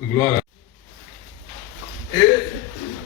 Gloire à Et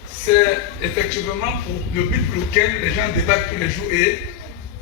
c'est effectivement pour le but pour lequel les gens débattent tous les jours et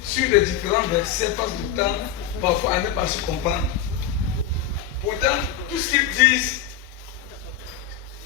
sur les différents versets passent du temps parfois à ne pas se comprendre. Pourtant, tout ce qu'ils disent,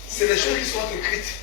c'est les choses qui sont écrites.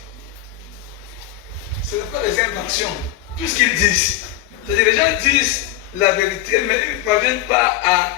Ce n'est pas les inventions. Tout ce qu'ils disent. C'est-à-dire les gens disent la vérité, mais ils ne parviennent pas à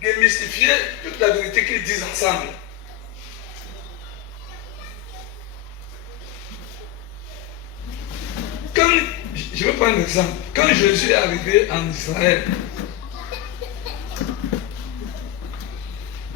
démystifier toute la vérité qu'ils disent ensemble. Quand, je vais prendre un exemple. Quand Jésus est arrivé en Israël,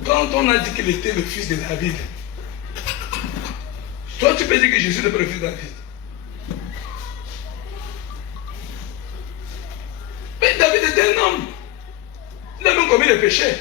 quand on a dit qu'il était le fils de David, toi tu peux dire que Jésus n'est pas le fils de David. Mais David était un homme. Il a même commis le péché.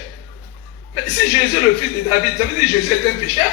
Mais si Jésus est le fils de David, ça veut dire que Jésus est un pécheur.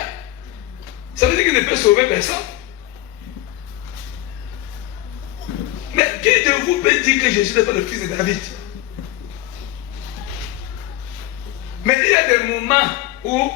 Ça veut dire qu'il ne peut sauver personne. Mais qui de vous peut dire que Jésus n'est pas le fils de David? Mais il y a des moments où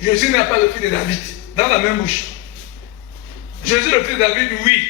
Jésus n'est pas le fils de David, dans la même bouche. Jésus le fils de David, oui.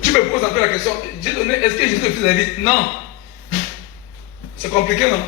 Tu me poses un peu la question, est-ce que Jésus est le fils de David? Non. C'est compliqué, non?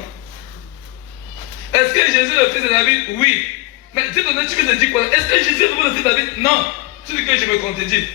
Est-ce que Jésus est le fils de David? Oui. Mais Dieu donné, tu veux te dire quoi? Est-ce que Jésus est le fils de David? Non. Tu dis que je me contredis.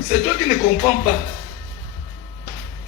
C'est toi qui ne comprends pas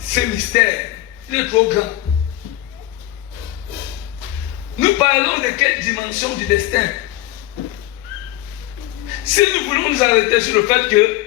ce mystère. Il est trop grand. Nous parlons de quelle dimension du destin? Si nous voulons nous arrêter sur le fait que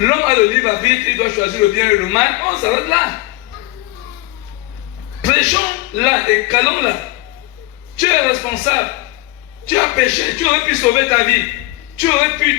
l'homme a le libre arbitre, il doit choisir le bien et le mal, on s'arrête là. Prêchons là et calons là. Tu es responsable. Tu as péché, tu aurais pu sauver ta vie. Tu aurais pu.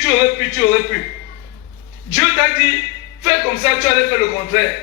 Dieu t'a dit, fais comme ça, tu allais faire le contraire.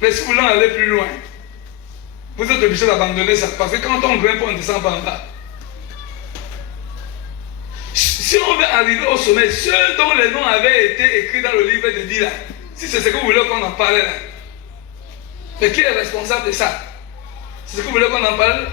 Mais si vous voulez aller plus loin, vous êtes obligé d'abandonner ça. Parce que quand on grimpe, on ne descend pas en bas. Si on veut arriver au sommet, ceux dont les noms avaient été écrits dans le livre de vie là, si c'est ce que vous voulez qu'on en parle là, mais qui est responsable de ça? C'est ce que vous voulez qu'on en parle?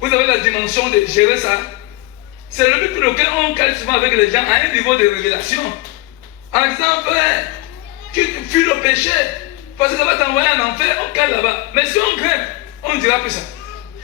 Vous avez la dimension de gérer ça. C'est le but pour lequel on cale souvent avec les gens à un niveau de révélation. En disant, frère, tu fuis le péché, parce que ça va t'envoyer en enfer, on cale là-bas. Mais si on grimpe, on ne dira plus ça.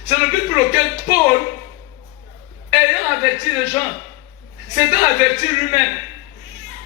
C'est le but pour lequel Paul, ayant averti les gens, s'étant averti lui-même,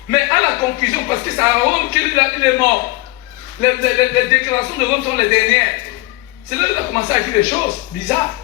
mais à la conclusion, parce que c'est à Rome qu'il est mort. Les déclarations de Rome sont les dernières. C'est là qu'il a commencé à dire des choses bizarres,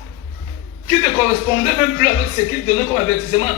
qui ne correspondaient même plus avec ce qu'il donnait comme avertissement.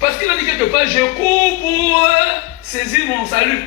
Parce qu'il a dit quelque part, je cours pour saisir mon salut.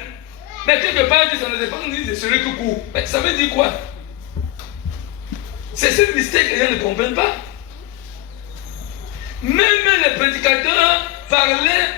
Mais quelque part, ça ne dépend ni de celui qui court. Mais ça veut dire quoi? C'est ce mystère que les gens ne comprennent pas. Même les prédicateurs parlaient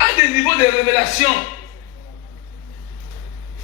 à des niveaux de révélation.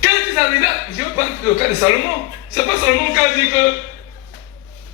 Quand ils arrivaient, je vais prendre le cas de Salomon. C'est pas Salomon qui a dit que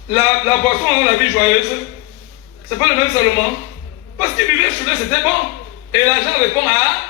la boisson rend la vie joyeuse. C'est pas le même Salomon. Parce qu'il vivait sous c'était bon. Et l'argent répond à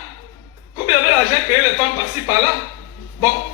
combien avait l'argent payé les femmes par-ci par-là. Bon,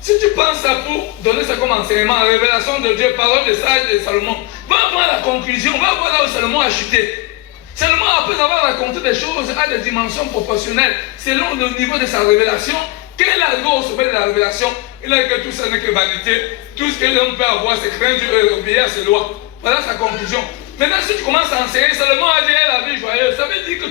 si tu penses ça pour donner ça comme enseignement, révélation de Dieu, parole de sage de Salomon, va voir la conclusion, va voir là où Salomon a chuté. Salomon, après avoir raconté des choses à des dimensions proportionnelles, selon le niveau de sa révélation, quel arrive au sommet de la révélation, il a dit que tout ça n'est que vanité. Tout ce que l'homme peut avoir, c'est craindre Dieu et obéir à ses lois. Voilà sa conclusion. Maintenant, si tu commences à enseigner, Salomon a dit la vie joyeuse. Ça veut dire que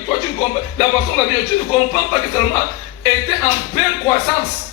toi, tu ne comprends la boisson de la vie, tu ne comprends pas que Salomon était en pleine croissance.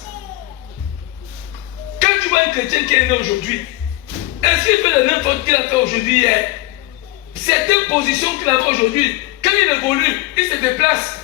Quand tu vois un chrétien qui est né aujourd'hui, est-ce qu'il fait la même faute qu'il a fait aujourd'hui hier? Certaines positions qu'il avait aujourd'hui, quand il évolue, il se déplace.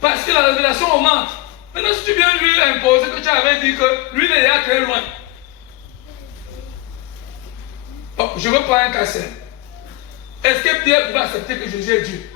Parce que la révélation augmente. Maintenant, si tu viens lui imposer que tu avais dit que lui, il est là très loin. Bon, je veux prendre un cas simple. Est-ce que Pierre pouvait accepter que Jésus est Dieu?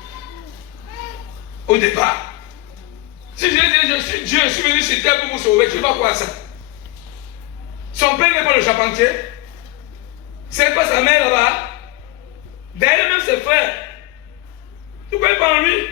Au départ. Si Jésus dit, je suis Dieu, je suis venu sur terre pour vous sauver, tu vas croire ça? Son père n'est pas le charpentier. C'est pas sa mère là-bas. D'ailleurs, même ses frères. Tu ne crois pas en lui?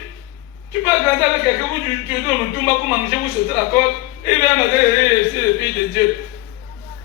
Tu peux grandir avec quelqu'un, tu donnes un tour pour manger, vous sautez la corde, et bien, c'est le fils de Dieu.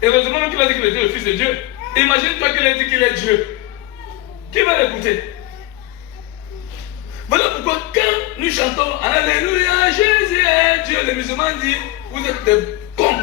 Heureusement qu'il a dit qu'il était le Fils de Dieu. Imagine-toi qu'il a dit qu'il est Dieu. Qui va l'écouter? Voilà pourquoi quand nous chantons Alléluia, Jésus est Dieu, les musulmans disent, vous êtes des cons.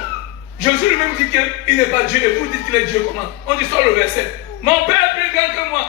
Jésus lui-même dit qu'il n'est pas Dieu et vous dites qu'il est Dieu. Comment? On dit sur le verset. Mon Père est plus grand que moi.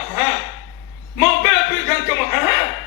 Mon Père est plus grand que moi.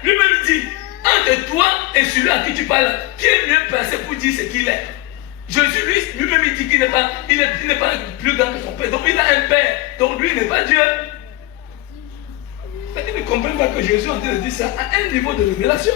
Lui-même dit, entre toi et celui à qui tu parles, qui est mieux placé pour dire ce qu'il est? Jésus lui-même il dit qu'il n'est pas, il n'est pas plus grand que son Père. Donc il a un Père. Donc lui il n'est pas Dieu. Mais ils ne comprennent pas que Jésus est en train de dire ça à un niveau de révélation.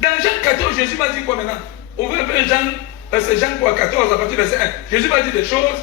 Dans Jean 14, Jésus va dire quoi maintenant? Ouvrez un peu Jean 14 à partir du verset 1. Jésus va dire des choses.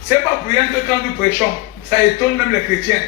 C'est pas pour rien que quand nous prêchons, ça étonne même les chrétiens.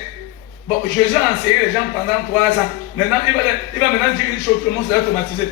Bon, Jésus a enseigné les gens pendant 3 ans. Maintenant, il va maintenant dire une chose, tout le monde sera automatisé.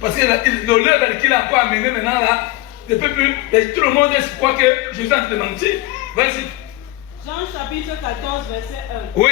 Parce que l'heure qu'il a encore amené maintenant là, ne peut plus. Tout le monde croit que Jésus est en train de mentir. Vas-y. Jean chapitre 14, verset 1. Oui.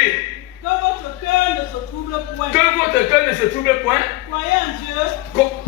Que votre cœur ne se trouble point. Que votre cœur ne se trouble point. Croyez en Dieu.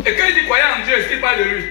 Et quand il dit croyez en Dieu, est-ce qu'il parle de lui?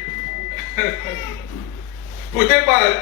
Pourtant,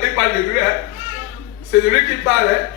il parle de lui. Hein? C'est de lui qui parle. Hein?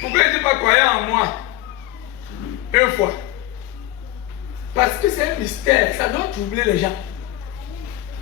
Pourquoi il ne dit pas croyez en moi? Une fois. Parce que c'est un mystère. Ça doit troubler les gens.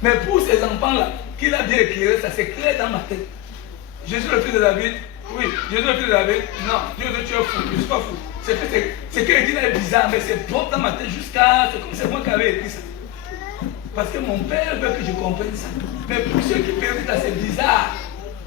Mais pour ces enfants-là, qu'il a bien éclairé, ça s'éclaire dans ma tête. Jésus le fils de David. Oui, Jésus le fils de David. Non, Dieu tu es fou. Je ne suis pas fou. C'est qu'il dit là est bizarre, mais c'est propre dans ma tête jusqu'à. C'est comme c'est moi qui avais écrit ça. Parce que mon père veut que je comprenne ça. Mais pour ceux qui perdent là, c'est bizarre.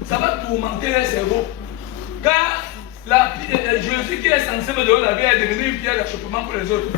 Ça va tourmenter leur cerveau. Car Jésus qui est censé me donner la vie est devenu une pierre d'achoppement pour les autres.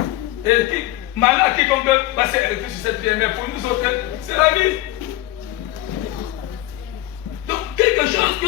Et malheur à quiconque va s'arrêter sur cette pierre, mais pour nous autres, c'est la vie. Donc quelque chose que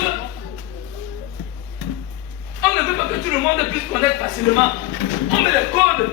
on ne veut pas que tout le monde puisse connaître facilement. On met les codes.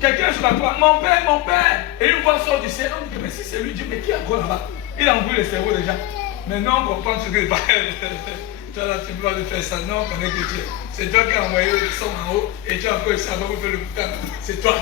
Quelqu'un sur la croix, mon père, et une voix sort du ciel. On dit que mais si c'est lui, Dieu, mais qui est encore là-bas? Il a envoyé le cerveau des gens. Mais non, on comprend ce que toi là, tu ne peux pas faire ça. Non, on connaît que Dieu. C'est toi qui as envoyé le son en haut et tu as encore le savoir pour faire le boucan. C'est toi.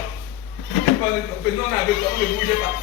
Non, on avait toi, on ne bougeait pas.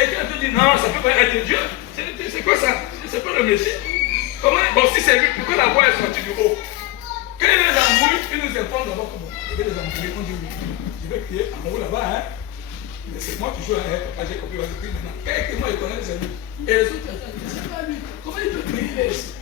Et tu as dit non, ça ne peut pas être Dieu. C'est quoi ça? C'est pas le Messie. Comment? Bon, si c'est lui, pourquoi la voix est sortie du haut? Quand il les embrouille, il nous informe d'abord comment. Je vais les embrouiller, on dit oui. Je vais crier en haut là-bas, hein. Mais c'est moi toujours, hein, papa, j'ai compris, vas-y, maintenant. Quelqu'un il connaît, c'est lui. Et les autres, c'est pas lui. Comment il peut prier ici?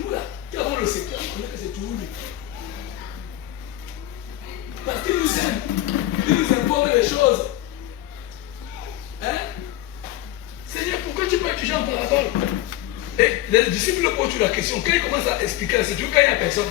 Nous là, qui avons le secret, on connaît que c'est toujours lui. Parce qu'il nous aime. Il nous informe des choses. Hein? Seigneur, pourquoi tu peux étudier en parabole? Et les disciples posent la question. Quand ils commencent à expliquer, c'est toujours quand il n'y a personne.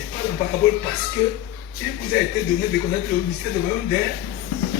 Et pas en parabole parce que il vous a été donné de connaître le mystère de royaume d'air.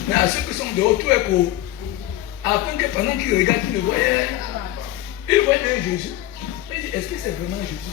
Mais à ceux qui sont dehors, tout est pour. Afin que pendant qu'ils regardent, ils le voyaient. Ils voyaient bien Jésus. Ils disent, est-ce que c'est vraiment Jésus?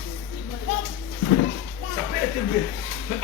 Ça peut être lui. Mais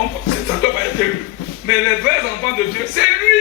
ça ne doit pas être lui. Mais les vrais enfants de Dieu, c'est lui.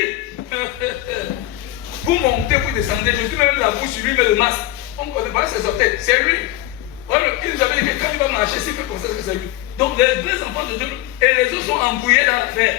Vous montez, vous descendez. Jésus met même la bouche sur lui, met le masque. On ne connaît pas ses orteils. C'est lui. Il nous avait dit que quand il va marcher, s'il fait comme ça, c'est lui. Donc les vrais enfants de Dieu et les autres sont embrouillés dans l'affaire.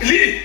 Lis.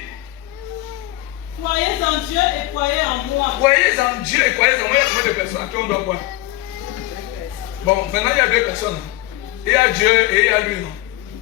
Croyez en Dieu et croyez en moi. Croyez en Dieu et croyez en moi. Il y a combien de personnes à qui on doit croire? Bon, maintenant il y a 2 personnes. Il y a Dieu et il y a lui. Non?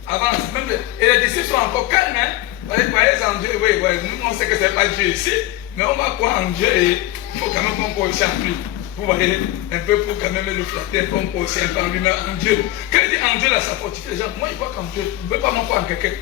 Avance. Même et les disciples sont encore calmes. Hein? Croyez en Dieu. Oui, nous on sait que ce n'est pas Dieu ici. Mais on va croire en Dieu et il faut quand même qu'on croit aussi en lui. Vous voyez, un peu pour quand même le flatter, qu'on croit aussi un peu en lui, mais en Dieu. Quand il dit en Dieu, là, ça fortifie les gens. Moi, je crois qu'en Dieu. Je ne veux pas m'en croire en quelqu'un.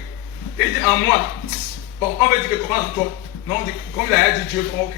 Il dit en moi. Bon, on va dire que comment en toi? Non, on dit, comme il a dit Dieu, bon, ok.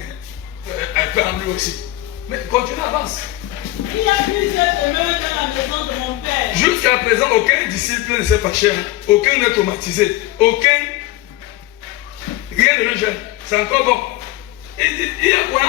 Un peu en lui aussi. Mais continue, avance. Il y a plusieurs demeures dans la maison de mon Père. Jusqu'à présent, aucun disciple ne s'est fâché. Aucun n'est traumatisé. Aucun. Rien de le gêne. C'est encore bon. Il dit, il y a quoi?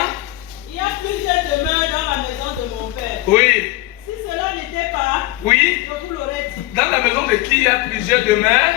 Il y a plusieurs demeures dans la maison de mon Père. Oui. Si cela n'était pas, oui. Je vous l'aurais dit. Dans la maison de qui il y a plusieurs demeures?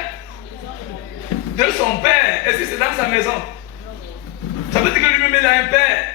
De son Père. Et si c'est dans sa maison? Ça veut dire que lui-même il a un Père.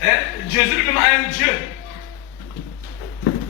Hein? Jésus lui-même a un Dieu.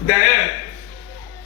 D'ailleurs,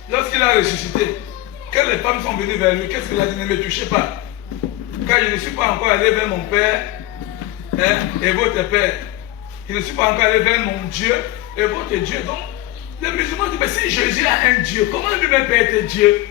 lorsqu'il a ressuscité, quand les femmes sont venues vers lui, qu'est-ce qu'il a dit? Ne me touchez pas. car je ne suis pas encore allé vers mon Père et votre Père. Je ne suis pas encore allé vers mon Dieu et votre Dieu. Donc, les musulmans disent, mais si Jésus a un Dieu, comment lui-même peut être Dieu?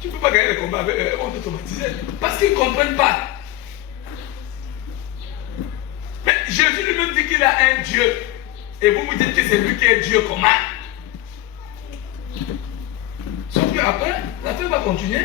Tu ne peux pas gagner le combat avec eux, on te traumatise. Parce qu'ils ne comprennent pas. Mais Jésus lui-même dit qu'il a un Dieu. Et vous me dites que c'est lui qui est Dieu, comment? Sauf qu'après, la fête va continuer.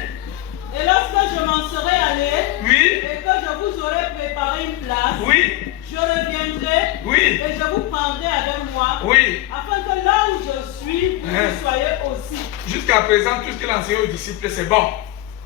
Et lorsque je m'en serai allé, Oui. et que je vous aurai préparé une place, Oui. je reviendrai, Oui. et je vous prendrai avec moi, Oui. afin que là où je suis, vous y soyez aussi. Jusqu'à présent, tout ce qu'il a enseigné aux disciples, c'est bon.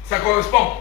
Ça correspond.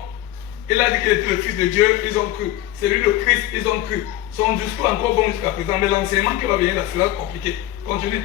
Il a dit qu'il était le Fils de Dieu, ils ont cru. C'est lui le Christ, ils ont cru. Son discours est encore bon jusqu'à présent, mais l'enseignement qui va venir là, cela compliqué. Continue.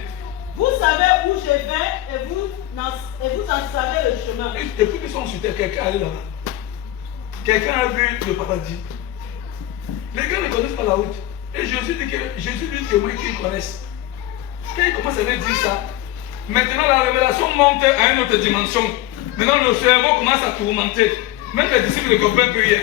Vous savez où je vais et vous en savez le chemin. Et depuis qu'ils sont sur terre, quelqu'un est allé là-bas. Quelqu'un a vu le paradis. Les gars ne connaissent pas la route. Et Jésus lui témoigne qu'ils connaissent. Quand il commence à lui dire ça, maintenant la révélation monte à une autre dimension. Maintenant le cerveau commence à tourmenter. Même les disciples ne comprennent plus rien.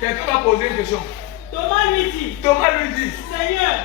Quelqu'un va poser une question. Thomas lui dit,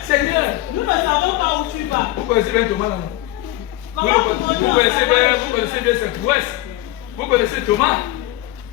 Seigneur, nous ne savons pas où tu vas. Vous connaissez bien Thomas là, non? Vous connaissez bien cette prouesse. Vous connaissez Thomas.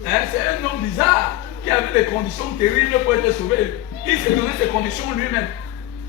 C'est un homme bizarre qui avait des conditions terribles pour être sauvé. Il s'est donné ses conditions lui-même.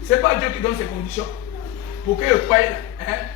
Ce n'est pas Dieu qui donne ses conditions. Pour que le croyait,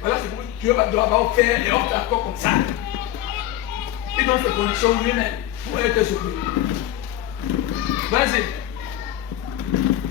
voilà, c'est pour Dieu doit avoir faire et on fait encore comme ça. Il donne ses conditions lui-même pour être sauvé. Vas-y.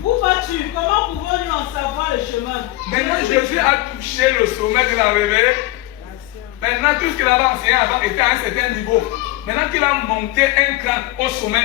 Où vas-tu? Comment pouvons-nous en savoir le chemin? Maintenant, Jésus a touché le sommet qu'il a révélé. Maintenant, tout ce qu'il avait enseigné avant était à un certain niveau. Maintenant qu'il a monté un cran au sommet,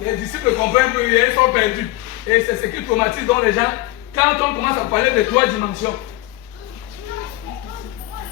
les disciples comprennent qu'ils sont perdus. Et c'est ce qui traumatise dans les gens quand on commence à parler de 3 dimensions.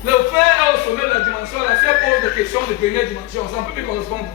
Le frère est au sommet de la dimension, la sœur pose des questions de première dimension, ça ne peut plus correspondre.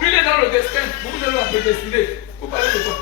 Lui, il est dans le destin, vous êtes dans la prédestinée. Vous parlez de quoi?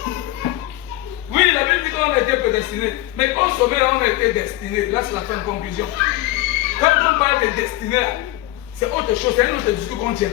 Oui, la Bible dit qu'on a été prédestiné, mais au sommet, on a été destiné. Là, c'est la fin de conclusion. Quand on parle de destiné, c'est autre chose, c'est un autre discours qu'on tient.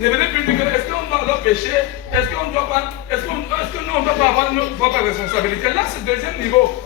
Ne venez plus dire que est-ce qu'on doit leur pécher, est-ce qu'on doit pas, est-ce que nous on ne doit pas avoir notre propre responsabilité. Là, c'est le deuxième niveau.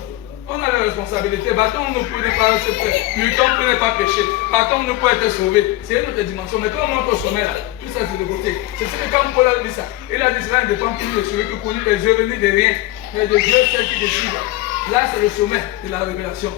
On a la responsabilité, battons-nous pour ne pas se faire, luttons pour ne pas pécher, battons-nous pour être sauvés. C'est une autre dimension, mais quand on monte au sommet là, tout ça c'est de côté. C'est ce que quand Paul a dit ça, il a dit cela ne dépend plus de celui qui connaît les yeux venus de rien, mais de Dieu seul qui décide. Là c'est le sommet de la révélation.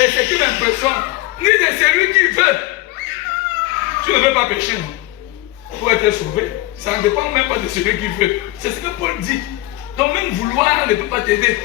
Et c'est une impression, ni de celui qui veut. Tu ne veux pas pécher, non? Pour être sauvé, ça ne dépend même pas de celui qui veut. C'est ce que Paul dit. Donc même vouloir ne peut pas t'aider.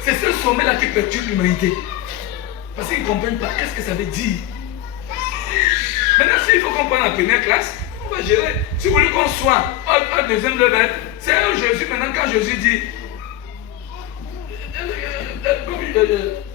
C'est ce sommet-là qui perturbe l'humanité. Parce qu'ils ne comprennent pas qu'est-ce que ça veut dire. Maintenant, s'il faut qu'on prenne la première classe, on va gérer. Si vous voulez qu'on soit à deuxième level, c'est un Jésus. Maintenant, quand Jésus dit,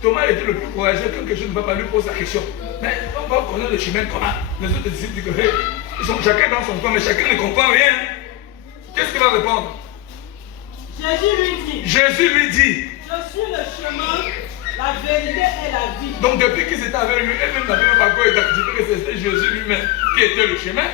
Thomas était le plus courageux, quelque chose ne va pas lui poser la question. Mais on va connaître le chemin comment. Les autres disciples disent que hey, ils sont chacun dans son coin, mais chacun ne comprend rien. Qu'est-ce qu'il va répondre? Jésus lui dit, je suis le chemin, la vérité et la vie. Donc depuis qu'ils étaient avec lui, elle-même n'avait même pas encore identifié que c'était Jésus lui-même qui était le chemin.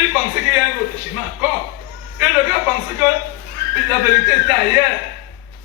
Il pensait qu'il y a un autre chemin encore. Et le gars pensait que la vérité était ailleurs.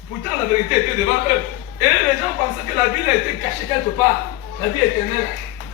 Pourtant la vérité était devant eux. Et les gens pensaient que la vie a été cachée quelque part. La vie éternelle.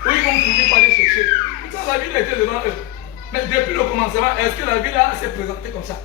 Où ils vont finir par les chercher. Pourtant la vie était devant eux. Mais depuis le commencement, est-ce que la vie là s'est présentée comme ça?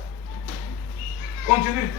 Continue.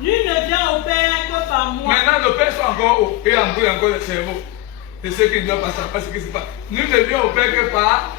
Nul ne vient au Père que par moi. Maintenant le Père soit encore haut. Et encore le cerveau. De ceux qui ne doivent pas savoir ce qui se passe. Nul ne vient au Père que par.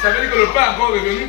Ça veut dire que le Père est encore revenu.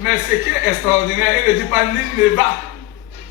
Mais ce qui est extraordinaire, il ne dit pas nul ne va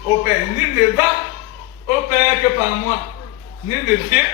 au Père. Nul ne va au Père que par moi. Nul ne vient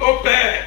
au Père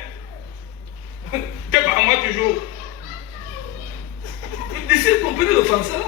que par moi toujours. D'ici, vous comprenez le français là?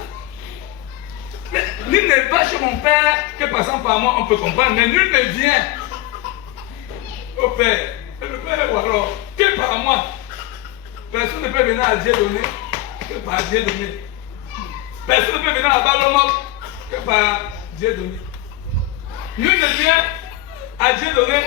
Mais nul ne va chez mon Père que passant par moi, on peut comprendre. Mais nul ne vient au Père. Et le Père, ou alors, que par moi. Personne ne peut venir à Dieu donner que par Dieu donné. Personne ne peut venir à Balomok que par Dieu donné. Nul ne vient à Dieu donné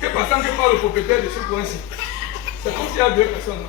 que par exemple, que par le propriétaire de ce coin-ci. C'est comme s'il y a deux personnes.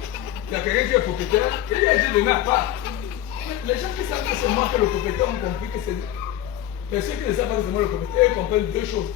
Il y a quelqu'un qui est propriétaire et il y a Dieu donné à part. Les gens qui savent que c'est moi que le propriétaire ont compris que c'est. Mais ceux qui ne savent pas que c'est moi le propriétaire, ils comprennent deux choses.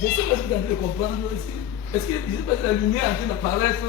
Je ne sais pas si vous avez de comprendre aussi. Est-ce que je ne sais pas si la lumière est en train d'apparaître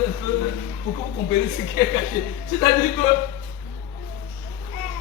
pour que vous compreniez ce qui est caché. C'est-à-dire que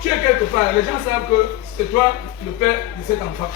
tu es quelque part, les gens savent que c'est toi le père de cet enfant.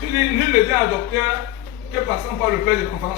Tu dis, nul ne vient à docteur que passant par le père de l'enfant.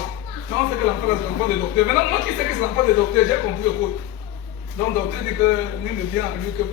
Mais on sait que l'enfant est l'enfant des docteurs. Maintenant, moi qui sais que c'est l'enfant des docteurs, j'ai compris le code. Donc, le docteur dit que nul ne vient à lui que.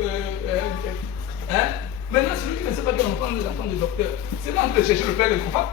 Maintenant, celui qui ne sait pas que l'enfant est l'enfant des docteurs, c'est là de chercher le père de l'enfant.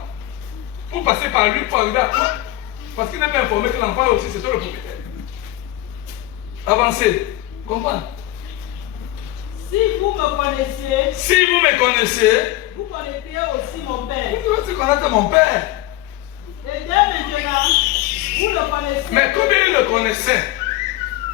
Pour passer par lui, pour arriver à toi. Parce qu'il n'est pas informé que l'enfant aussi, c'est toi le propriétaire. Avancez. Comprends? Si vous me connaissez, Vous connaissez aussi mon Père. Vous devez aussi connaître mon père. Et dès maintenant, vous le connaissez. Mais comme il le connaissait,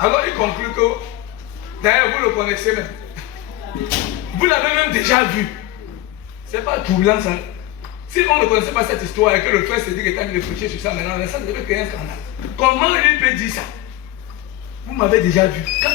alors il conclut que, d'ailleurs, vous le connaissez même. Vous l'avez même déjà vu. C'est pas troublant ça. Si on ne connaissait pas cette histoire et que le frère s'est dit qu'il était en train de prêcher sur ça maintenant, ça devait créer un scandale. Comment il peut dire ça? Vous m'avez déjà vu. Quand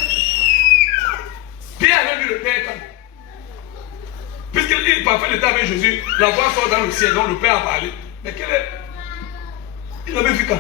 Pierre avait vu le Père quand? Puisqu'il parfait l'état avec Jésus, la voix sort dans le ciel, dont le Père a parlé. Mais quel est? Il l'avait vu quand?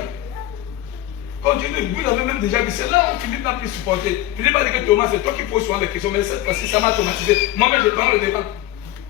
Continue, vous l'avez même déjà vu. C'est là où Philippe n'a plus supporté. Philippe a dit que Thomas, c'est toi qui poses souvent des questions, mais cette fois-ci, ça m'a traumatisé. Moi-même, je prends le débat.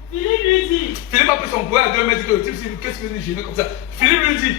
Philippe lui dit. Philippe a pris son poing à 2 mètres, le type, qu'est-ce que vous gênez comme ça? Philippe lui dit.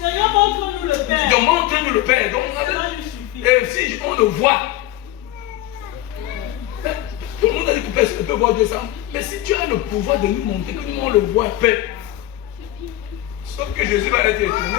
Seigneur, montre-nous le Père. Donc, montre-nous le Père. Donc, et si on le voit, tout le monde a dit que personne ne peut voir Dieu sans. Mais si tu as le pouvoir de nous montrer que nous on le voit, Père. Sauf que Jésus va être étonné.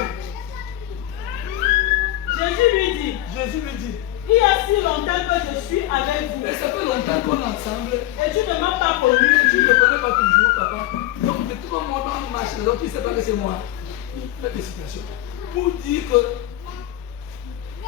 Jésus lui dit. Il y a si longtemps que je suis avec vous. Mais ça fait longtemps qu'on est ensemble. Et tu ne m'as pas connu. Tu ne me connais pas toujours, papa. Donc, de tout le monde, on marche. Donc, tu ne sais pas que c'est moi. Faites des citations. Pour dire que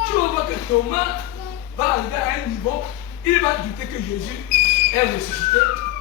tu vas voir que Thomas va arriver à un niveau, il va douter que Jésus est ressuscité.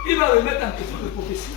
Il va remettre en question les prophéties.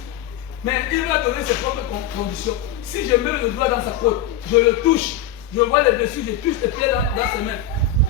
Mais il va donner ses propres conditions. Si je mets le doigt dans sa côte, je le touche, je vois les dessus, je touche les pieds dans ses mains.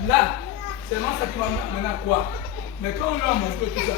Là, c'est vraiment ça qui va m'amener à croire. Mais quand on lui a montré tout ça,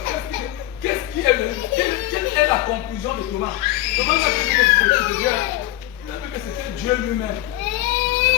quelle est la conclusion de Thomas? Thomas n'a pas dit que c'était Dieu. Il a vu que c'était Dieu lui-même.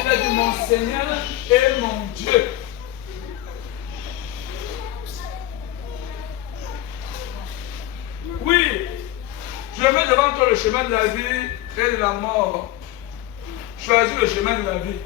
Il a dit mon Seigneur et mon Dieu. Oui, je mets devant toi le chemin de la vie et de la mort. Choisis le chemin de la vie.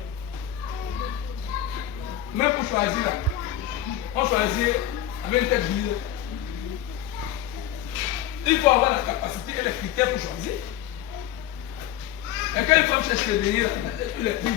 Mais pour choisir là, on choisit avec une tête vide. Il faut avoir la capacité et les critères pour choisir. Et quand une femme cherche le délire, il est pris.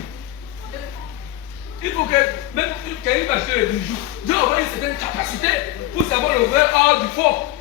Il faut que, même quand il va acheter les bijoux, Dieu aura une certaine capacité pour savoir le vrai or du faux.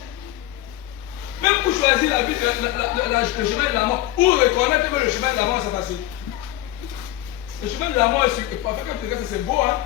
Même pour choisir la vie, le chemin de la mort, ou reconnaître que le chemin de la mort, c'est facile. Le chemin de la mort est parfait, comme tu regardes, c'est beau, hein.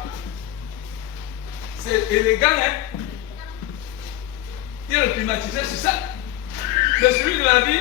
C'est élégant, hein. Il y a le climatiseur, c'est ça. Mais celui de la vie,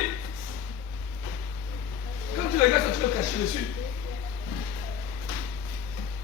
quand tu regardes ça, tu le caches dessus.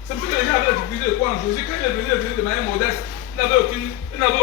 C'est pour que les gens avaient la difficulté de croire en Jésus. Quand il est venu de manière modeste, il n'avait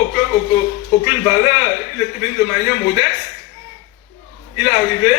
aucune valeur. Il était venu de manière modeste. Il est arrivé.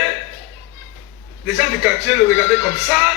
Les gens du quartier le regardaient comme ça.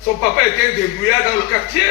Son papa était un débrouillard dans le quartier.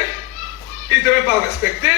Il ne devait pas respecter.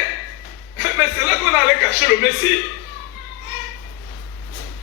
Mais c'est là qu'on allait cacher le Messie.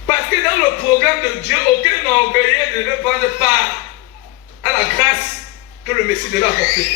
Parce que dans le programme de Dieu, aucun orgueilleux ne devait prendre part à la grâce que le Messie devait apporter.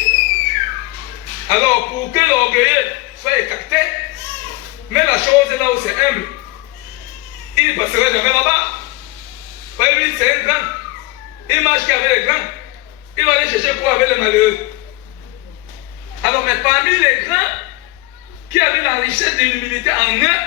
Alors, pour que l'orgueilleux soit écarté, mais la chose est là où c'est humble. Il ne passera jamais là-bas. Lui, c'est un grand. Il marche qu'avec les grands. Il va aller chercher quoi avec les malheureux. Alors, mais parmi les grands qui avaient la richesse de l'humilité en eux,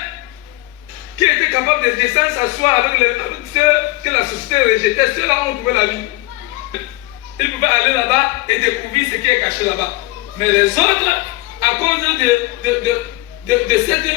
qui étaient capables de descendre s'asseoir avec ceux que la société rejetait, ceux-là ont trouvé la vie. Ils pouvaient aller là-bas et découvrir ce qui est caché là-bas. Mais les autres, à cause de cette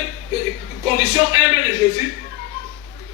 condition humble de Jésus,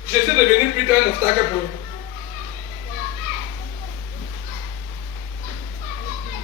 Jésus est devenu plutôt un obstacle pour eux.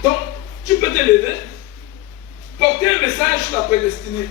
Donc, tu peux te lever, porter un message sur la prédestinée,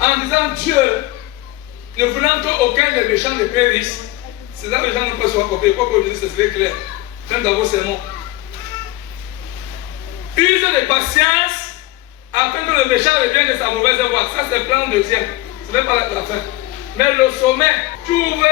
en disant Dieu, ne voulant qu'aucun des méchants ne périsse. C'est là que les gens ne peuvent pas se copier. Quoi que je dis, ce serait clair. Même dans vos sermons. Use de patience afin que le méchant revienne de sa mauvaise voie. Ça, c'est le plan deuxième. Ce n'est pas la fin. Mais le sommet, tu ouvres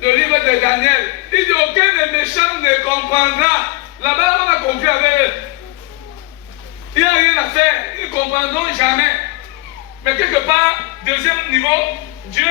le livre de Daniel. Il dit aucun des méchants ne comprendra. Là-bas, on a compris avec eux. Il n'y a rien à faire. Ils ne comprendront jamais. Mais quelque part, deuxième niveau, Dieu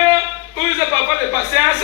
use parfois de patience,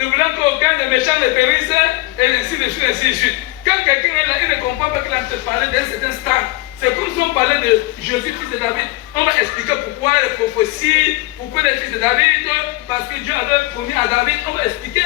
ne voulant qu'aucun des méchants ne périsse, et ainsi de suite, ainsi de suite. Quand quelqu'un est là, il ne comprend pas qu'il a parlé d'un certain stade. C'est comme si on parlait de Jésus, fils de David. On va expliquer pourquoi les prophéties, pourquoi les fils de David, parce que Dieu avait promis à David, on va expliquer.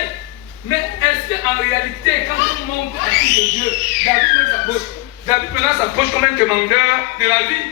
Mais est-ce qu'en réalité, quand on monte à qui de Dieu, David maintenant s'approche comme un commandeur de la vie.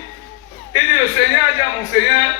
Il dit, le Seigneur dit à mon Seigneur,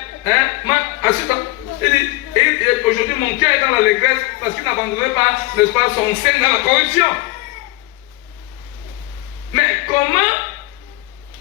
il dit, et aujourd'hui mon cœur est dans l'allégresse parce qu'il n'abandonnerait pas, n'est-ce pas, son sein dans la corruption. Mais comment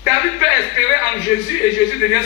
David peut espérer en Jésus et Jésus devient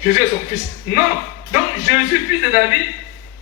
Jésus est son fils? Non. Donc Jésus, fils de David,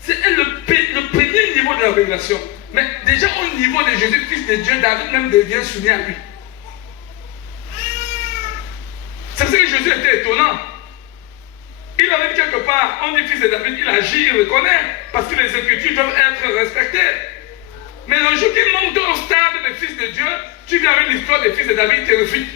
c'est le premier niveau de la révélation. Mais déjà au niveau de Jésus, fils de Dieu, David même devient soumis à lui. C'est ce que Jésus était étonnant. Il arrive quelque part, on dit fils de David, il agit, il reconnaît, parce que les Écritures doivent être respectées. Mais le jour qu'il monte au stade de fils de Dieu, tu viens avec l'histoire des fils de David, il te refuse.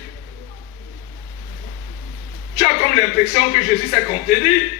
Tu as comme l'impression que Jésus s'est contredit.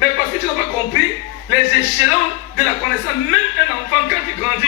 Mais parce que tu n'as pas compris les échelons de la connaissance, même un enfant, quand il grandit,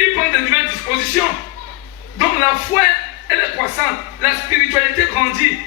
il prend de nouvelles dispositions. Donc la foi, elle est croissante, la spiritualité grandit.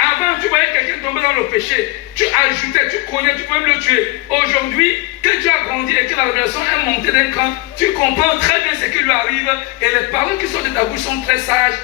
Avant, tu voyais quelqu'un tomber dans le péché, tu ajoutais, tu connais, tu peux même le tuer. Aujourd'hui, que tu as grandi et que la révélation est montée d'un cran, tu comprends très bien ce qui lui arrive et les paroles qui sortent de ta bouche sont très sages,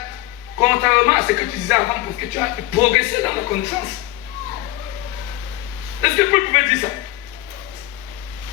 contrairement à ce que tu disais avant, parce que tu as progressé dans la connaissance. Est-ce que Paul pouvait dire ça?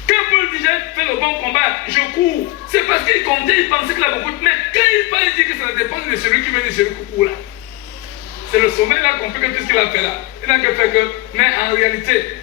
Quand Paul dit j'ai fait le bon combat, je cours, c'est parce qu'il comptait, il pensait qu'il a beaucoup de... Mais quand il parle, il dit que ça ne dépend de celui qui vient de celui qui court là. C'est le sommet là qu'on fait que tout ce qu'il a fait là. Il n'a que fait que... Mais en réalité,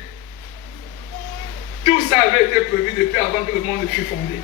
tout ça avait été prévu depuis avant que le monde fût fondé.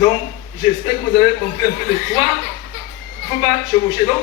Donc, j'espère que vous avez compris un peu l'histoire. Il ne faut pas chevaucher. Donc,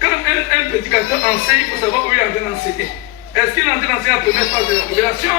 quand un prédicateur enseigne, il faut savoir où il est en train d'enseigner. Est-ce qu'il est en train d'enseigner la première phase de la révélation?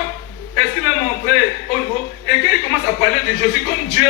Est-ce qu'il veut montrer au niveau? Et quand il commence à parler de Jésus comme Dieu,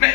mais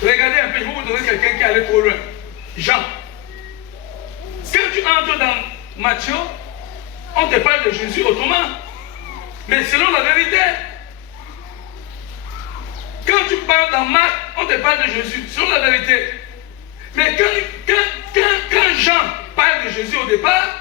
regardez un peu, je vais vous donner quelqu'un qui est allé trop loin. Jean. Quand tu entres dans Matthieu, on te parle de Jésus autrement. Mais selon la vérité. Quand tu parles dans Marc, on te parle de Jésus, selon la vérité. Mais quand Jean parle de Jésus au départ,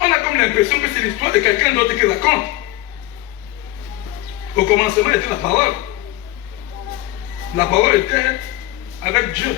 on a comme l'impression que c'est l'histoire de quelqu'un d'autre qui raconte. Au commencement était la parole. La parole était avec Dieu.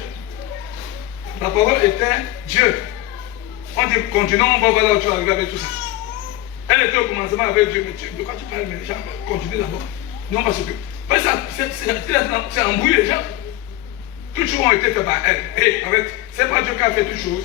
La parole était Dieu. On dit, continuons, on va voir là où tu vas arriver avec tout ça. Elle était au commencement avec Dieu. Mais de quoi tu parles, mais les gens, continue d'abord. Non, parce que c'est embrouillé les gens. Toutes choses ont été faites par elle. Et arrête, c'est pas Dieu qui a fait toutes choses.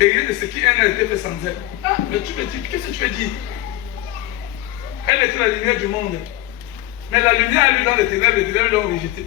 Et rien de ce qui a été fait sans elle. Ah, mais tu me dis, qu'est-ce que tu veux dire? Elle était la lumière du monde. Mais la lumière, elle est dans les ténèbres l'ont rejetée.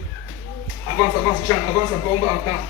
Avance, Jean, avance encore, on va entendre.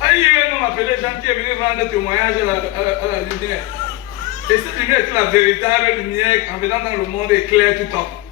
Ah, il y a un homme appelé Jean qui est venu rendre témoignage à la lumière. Et cette lumière était la véritable lumière en venant dans le monde éclair tout le temps.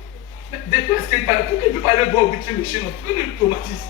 Mais depuis ce qu'il parle, pourquoi il peut parler droit au but de chez nous? Pourquoi il nous traumatise?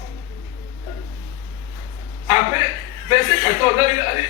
Après, verset 14, là, il a dit,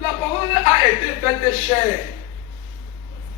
la parole a été faite chair.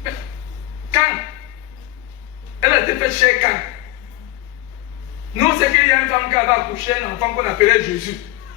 Mais quand? Elle a été faite chair quand? Nous, c'est qu'il y a une femme qui avait accouché un enfant qu'on appelait Jésus.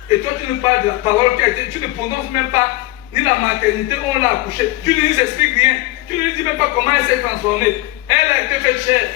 Et toi, tu nous parles de la parole qui a été, tu ne prononces même pas ni la maternité, on l'a accouchée. Tu ne nous expliques rien. Tu ne nous dis même pas comment elle s'est transformée. Elle a été faite chair.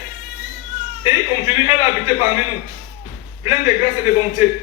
Et il continue, elle a habité parmi nous. Pleine de grâce et de bonté.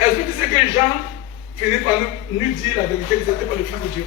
Est-ce que tu sais que Jean finit par nous dire la vérité que ce n'était pas le Fils de Dieu?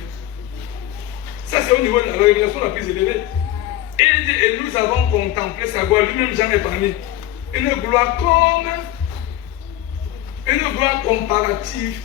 Ça, c'est au niveau de la révélation la plus élevée. Et il dit, et nous avons contemplé sa gloire, lui-même Jean est parmi. Une gloire comparative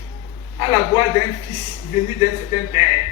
à la gloire d'un fils venu d'un certain père.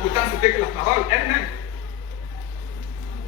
Pourtant, c'était que la parole elle-même.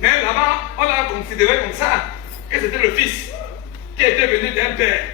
Mais là-bas, on l'a considéré comme ça, que c'était le fils qui était venu d'un père.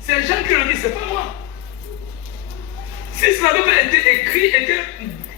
C'est Jean qui le dit, c'est pas moi. Si cela n'avait pas été écrit et que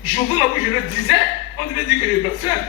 j'ouvrais ma bouche, je le disais, on devait dire que je blasphème.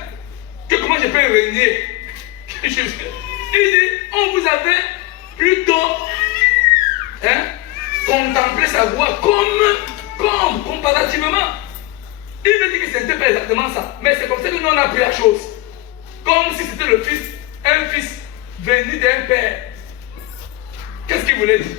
Que comment je peux régner? Il dit, on vous avait plutôt contemplé sa gloire comme comparativement. Il me dit que ce n'était pas exactement ça. Mais c'est comme ça que nous on a pris la chose. Comme si c'était le fils, un fils venu d'un père. Qu'est-ce qu'il voulait dire?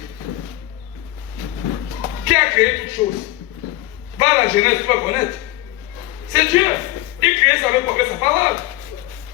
Qui a créé toutes choses? Va à la Genèse, tu vas connaître. C'est Dieu. Il créait ça avec sa parole.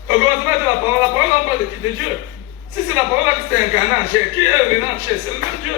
Au commencement de la parole on parle de qui? De Dieu. Si c'est la parole qui s'est incarnée en chair, qui est venu en chair? C'est le même Dieu.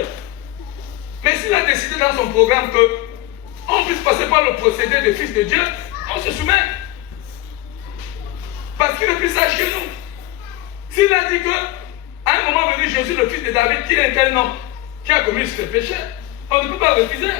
Mais s'il a décidé dans son programme qu'on puisse passer par le procédé de fils de Dieu, on se soumet. Parce qu'il est plus sage que nous. S'il a dit qu'à un moment venu, Jésus, le fils de David, qui est un tel nom, qui a commis ce péché, on ne peut pas refuser.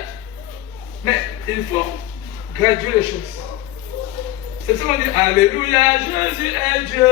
Mais il faut graduer les choses. C'est ce qu'on dit, Alléluia, Jésus est Dieu.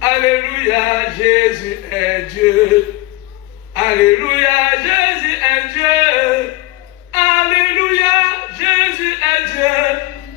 Alléluia, Jésus est Dieu. Alléluia, Jésus est Dieu. Alléluia, Jésus est Dieu.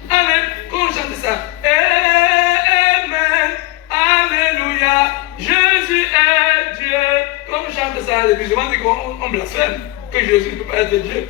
Amen. Qu'on chante ça. Amen. Alléluia, Jésus est Dieu. Comme chante ça, les musulmans disent qu'on blasphème, que Jésus ne peut pas être Dieu.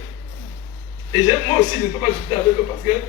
Et moi aussi, je ne peux pas discuter avec eux parce que,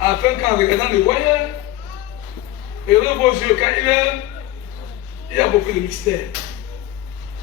afin qu'en regardant le voyeur, et heureux vos yeux, quand il y a beaucoup de mystères.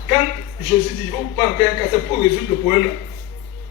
Quand Jésus dit, il faut prendre un cassette pour résoudre le problème,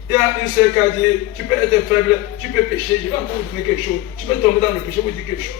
il y a une seule qui a dit, tu peux être faible, tu peux pécher, je vais encore vous donner quelque chose. Tu peux tomber dans le péché, vous dire quelque chose.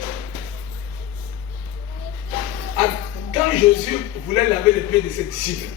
Quand Jésus voulait laver les pieds de ses disciples,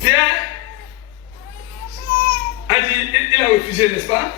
Pierre a dit, il a refusé, n'est-ce pas?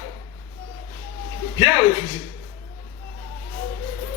Pierre a refusé.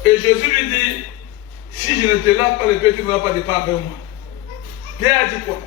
Et Jésus lui dit, si je ne te lave pas les pieds, tu n'auras pas de part avec moi. Pierre a dit quoi?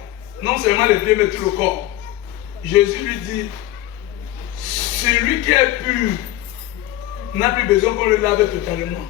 Non seulement les pieds, mais tout le corps. Jésus lui dit, celui qui est pur n'a plus besoin qu'on le lave totalement.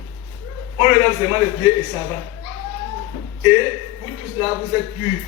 On le lave seulement les pieds et ça va. Et vous tous là, vous êtes purs.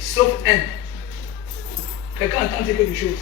Sauf un. Quelqu'un entend dire quelque chose.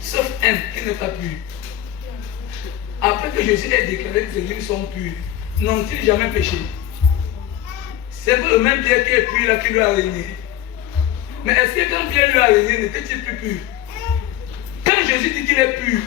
Sauf un qui n'est pas pur. Après que Jésus ait déclaré que ces gens sont purs, n'ont-ils jamais péché? C'est le même Pierre qui est pur là qui lui a régné. Mais est-ce que quand Pierre lui a régné, n'était-il plus pur? Quand Jésus dit qu'il est pur,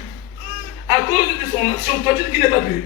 à cause de son action, toi tu dis qu'il n'est pas pur.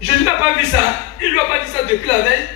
Jésus n'a pas vu ça. Il ne lui a pas dit ça depuis la veille.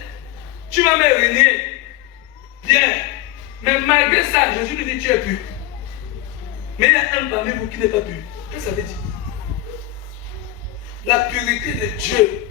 Tu vas me régner, Pierre. Mais malgré ça, Jésus lui dit tu es pur. Mais il y a un parmi vous qui n'est pas pur. Qu'est-ce que ça veut dire? La pureté de Dieu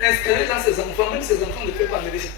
inscrivez dans ses enfants, même ses enfants ne peuvent pas mener ça.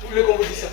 Vous voulez qu'on vous dise ça?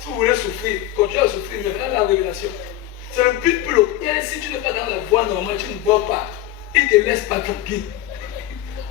Si vous voulez souffrir, continuez à souffrir, mais voilà la révélation. C'est un but pour lequel, si tu n'es pas dans la voie normale, tu ne bois pas. Il ne te laisse pas tranquille.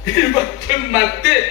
Il va te mater.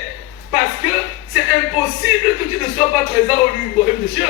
Parce que c'est impossible que tu ne sois pas présent au royaume des cieux.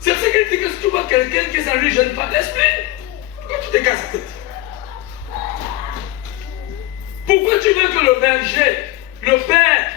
C'est ce qu'il dit que si tu vois quelqu'un qui ne lui gêne pas l'esprit, pourquoi tu te casses la tête? Pourquoi tu veux que le berger, le père,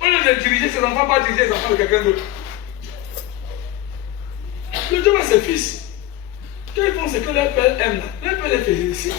au lieu de diriger ses enfants, pas diriger les enfants de quelqu'un d'autre? Le Dieu a ses fils. Qu'ils font ce que leur père aime. Leur père les félicite.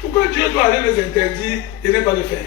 Pourquoi Dieu doit aller les interdire et ne pas le faire?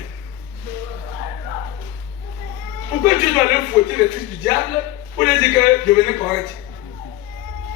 Pourquoi Dieu doit aller fouetter les fils du diable pour les dire que devenez corrects?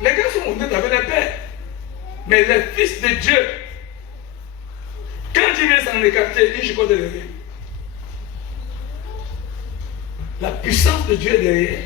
Les gars sont honnêtes avec les pères. Mais les fils de Dieu, quand il vient s'en écarter, il chicote derrière. La puissance de Dieu est derrière.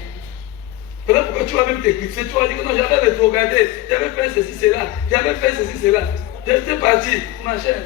Voilà pourquoi tu vas même t'éclipser. Tu vas dire que non, j'avais rétrogradé, j'avais fait ceci, cela, j'avais fait ceci, cela. J'étais parti, ma chère.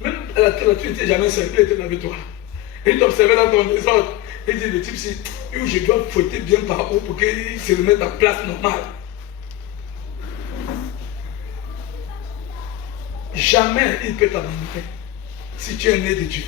Même à la terre, tu n'étais jamais seul, il était avec toi. Et il t'observait dans ton désordre. Il dit, le type, si je dois fouetter bien par haut pour qu'il se remette en place normale. Jamais il peut t'abandonner si tu es né de Dieu.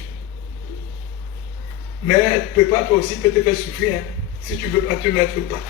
Mais prépare-toi aussi, il peut te faire souffrir hein, si tu ne veux pas te mettre pas.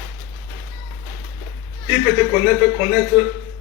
Il peut te connaître.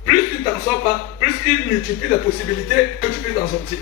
Plus tu t'en sors pas, plus il multiplie la possibilité que tu peux t'en sortir.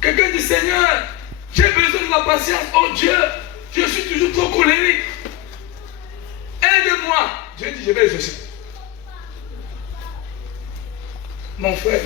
Quelqu'un dit Seigneur, j'ai besoin de la patience. Oh Dieu, je suis toujours trop colérique. Aide-moi. Dieu dit je vais exaucer. Mon frère,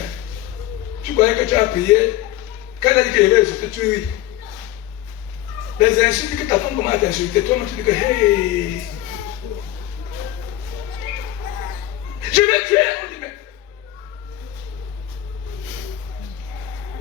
tu croyais que tu as prié. Quand il a dit qu'il va exaucer, tu ris. Les insultes que ta femme commence à t'insulter, toi tu dis que hey, je vais tuer. On dit mais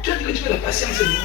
tu as dit que tu veux la patience et moi.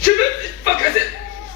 Je veux pas casser.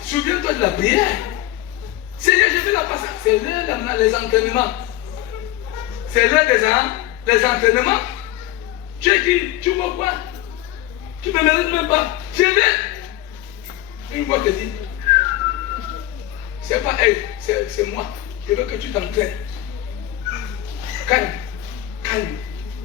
Souviens-toi de la prière. Seigneur, je veux la patience. C'est l'heure les entraînements. C'est l'heure des entraînements. Tu es qui? Tu vois quoi? Tu ne me mérites même pas. Je vais. Une fois que dit, c'est pas elle, c'est moi. Je veux que tu t'entraînes. Calme, calme,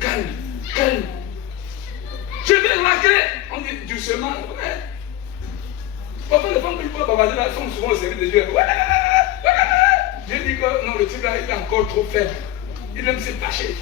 calme, calme. Je vais racler. On dit doucement. Ouais. Parfois, les femmes qui peuvent bavarder là sont souvent au service de Dieu. Dieu dit que non, le type là, il est encore trop faible. Il aime se fâcher.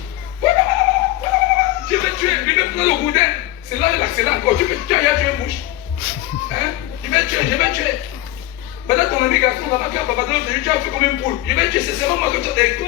Je vais tuer, il va prendre le boudin. C'est là il accélère encore. Tu as tué une bouche. Hein? Je vais tuer. Peut-être ton ami garçon, là-bas, qui a babadé l'autre, tu as fait comme une poule. Je vais tuer, c'est seulement moi que tu as. Et comme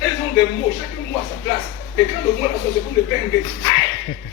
elles ont des mots, chacun mot à sa place. Et quand le mot là, c'est comme des pains de.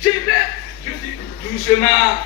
Je dis, doucement.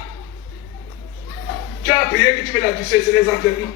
Tu as prié que tu veux la douceur, c'est les entraînements.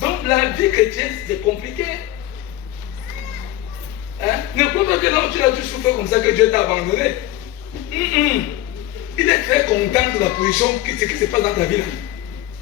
Donc la vie chrétienne, c'est compliqué. Hein? Ne crois pas que non, tu l'as tout souffert comme ça que Dieu t'a abandonné. Il est très content de la position, ce qui se passe dans ta vie là.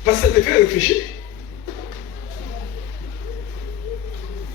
Parce que ça te fait réfléchir.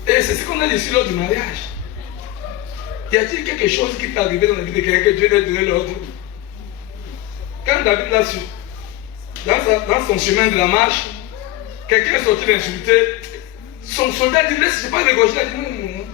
Et c'est ce qu'on a dit ici lors du mariage. Y a-t-il quelque chose qui t'est arrivé dans la vie de quelqu'un que Dieu t'a donné l'ordre? Quand David l'a su, dans son chemin de la marche, quelqu'un est sorti l'insulter. Son soldat dit, laisse, je ne sais pas négocier. Il a dit, non.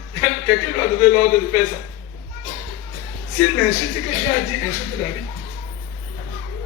Quelqu'un lui a donné l'ordre de faire ça. S'il m'insulte, c'est que Dieu a dit, insulte David.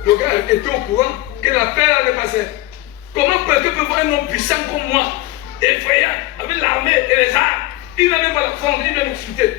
Le gars était au courant que l'affaire allait passer. Comment quelqu'un peut voir un homme puissant comme moi, effrayant, avec l'armée et les armes, il n'a même pas la prendre, il va m'insulter.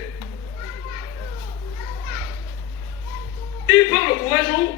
Il prend le courage où?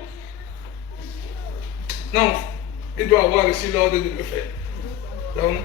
Non, il doit avoir aussi l'ordre de le faire. Donc,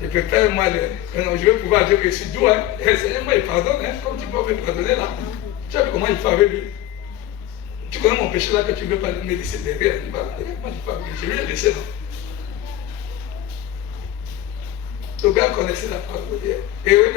je préfère moi, non, je vais pouvoir dire que je suis doux. Hein. Seigneur, moi, il pardonne. Hein. Comme tu peux me pardonner là. Tu sais comment il fait avec lui. Tu connais mon péché là que tu ne veux pas me laisser derrière. Moi, je ne je vais le laisser là. Le gars connaissait la parole de Dieu. Et eux,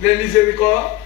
les miséricordes,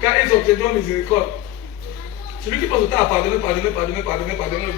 quand ils obtiendront miséricorde, celui qui passe le temps à pardonner,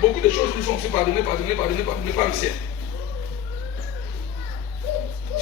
beaucoup de choses lui sont aussi pardonnées par le ciel.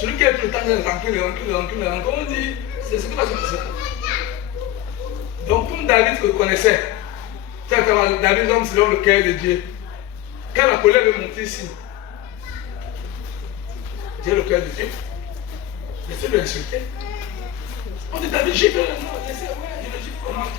Celui qui est tout le temps rancune, on dit, c'est ce qui va se passer. Donc, comme David le connaissait, David homme selon le cœur de Dieu. Quand la colère veut monter ici, Dieu le cœur de Dieu. Laissez-le insulter. On dit David, j'ai fait le nom,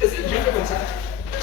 laissez Dieu fait comme ça.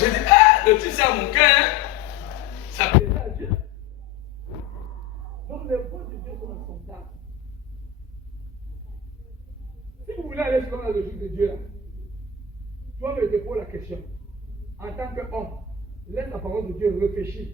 J'ai dit, ah, le petit c'est à mon cœur, hein. Ça plaît à Dieu. Donc les voix de Dieu sont incontables. Si vous voulez aller selon la logique de Dieu, toi me dépose la question. En tant qu'homme, laisse la parole de Dieu réfléchir.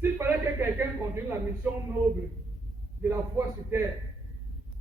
S'il fallait que quelqu'un continue la mission noble de la foi sur terre,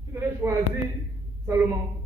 tu devais choisir Salomon.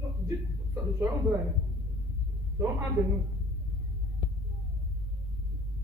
Donc, dites, soyons vrais. Soyons entre nous.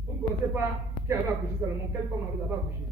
Vous ne connaissez pas qui avait accouché Salomon, quelle femme avait accouché.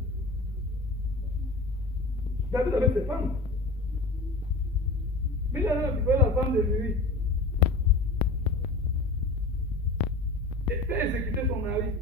David avait ses femmes. Mais il avait récupéré la femme de lui. Et fait exécuter son mari.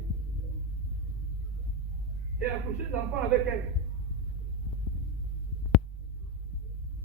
Et accoucher des enfants avec elle.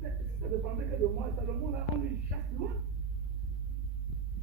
Mais ça dépendait que de moi. Salomon, là, on lui chasse loin.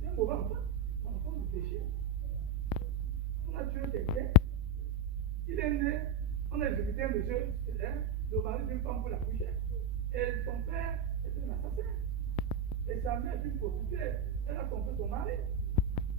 C'est un mauvais enfant. L'enfant du péché. On a tué quelqu'un. Il est né, on a exécuté un monsieur, le mari d'une femme pour la coucher. Et son père était un assassin. Et sa mère est une prostituée. Elle a trompé son mari.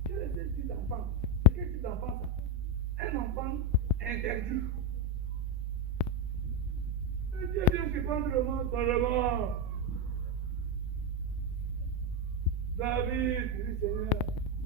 Quel est ce type d'enfant? Quel type d'enfant ça? Un enfant interdit. Et Dieu vient surprendre le monde seulement. David dit Seigneur,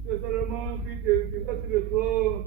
c'est seulement qui te sur le trône.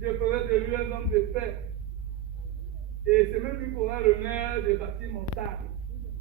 Je ferai de lui un homme de paix. Et c'est même lui qui aura l'honneur de bâtir mon table.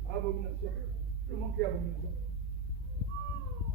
Abomination. Le monde qui est abomination.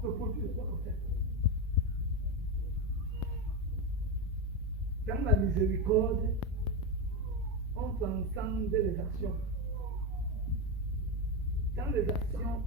Ce produit de quoi comme ça? Dans la miséricorde, on transcende les actions. Dans les actions,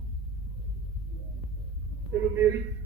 c'est le mérite.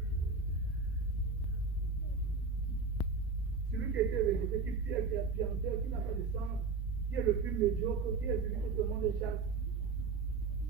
Celui qui était végété, qui est pianteur, qui n'a pas de sang, qui est le plus médiocre, qui est celui que tout le monde chasse.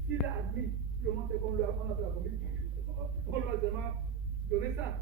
S'il a admis, le monde c'est qu'on lui a fait la communauté. On lui a seulement donné ça.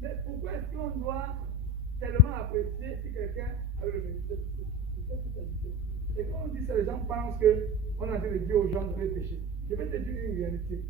Mais pourquoi est-ce qu'on doit tellement apprécier si quelqu'un a le mérite? C'est ça qui s'agit. Et quand on dit ça, les gens pensent qu'on a envie de dire aux gens de pécher. Je vais te dire une réalité.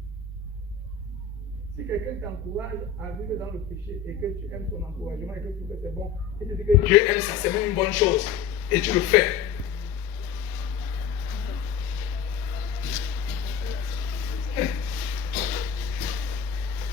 Si quelqu'un t'encourage à vivre dans le péché et que tu aimes son encouragement et que tu trouves que c'est bon, et tu dis que Dieu aime ça, c'est même une bonne chose, et tu le fais.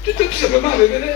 Tu t'es tout simplement révélé.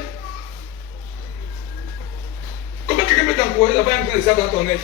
Comment quelqu'un peut t'encourager d'avoir un grain de sable dans ton nez?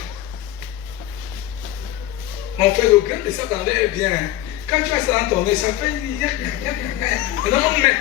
Mon frère, le grain de sable dans l'air est bien. Quand tu as ça dans ton nez, ça fait. Non, mais.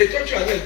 Et toi, tu as l'aide.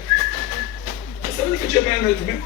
Ça veut dire que tu es pas un être humain.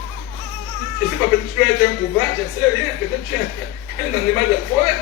Et c'est pas peut-être que tu dois être un couvert, je ne sais rien. Peut-être que tu es un animal de la forêt.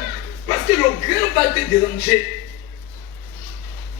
Parce que le grain va te déranger.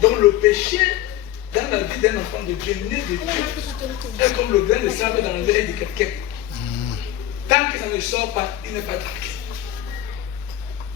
Donc le péché, dans la vie d'un enfant de Dieu, né de Dieu, est comme le grain de sable dans l'œil de quelqu'un. Tant que ça ne sort pas, il n'est pas tranquille.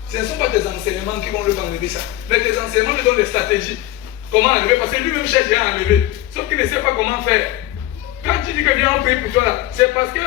Ce ne sont pas tes enseignements qui vont lui enlever ça. Mais tes enseignements lui donnent des stratégies. Comment enlever? Parce que lui-même cherche à enlever. Sauf qu'il ne sait pas comment faire. Quand tu dis que viens on prie pour toi là, c'est parce qu'il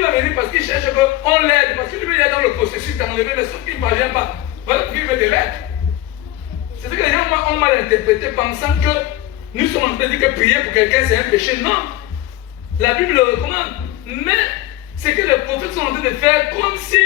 va venir parce qu'il cherche qu'on l'aide. Parce que lui il est dans le processus d'enlever, mais sauf qu'il ne parvient pas. Voilà pourquoi il veut de l'aide. C'est ce que les gens ont mal interprété, pensant que nous sommes en train de dire que prier pour quelqu'un c'est un péché. Non. La Bible le recommande. Mais c'est que les prophètes sont en train de faire comme si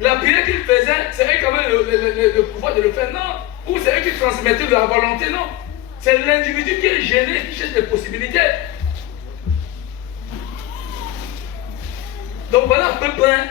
la prière qu'ils faisaient, c'est eux qui avaient le pouvoir de le faire. Non. Ou c'est eux qui transmettaient de la volonté, non. C'est l'individu qui est gêné, qui cherche des possibilités. Donc voilà à peu près,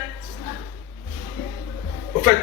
au fait,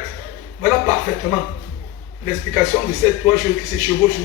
voilà parfaitement l'explication de ces trois choses qui se chevauchent.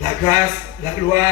La grâce, la loi,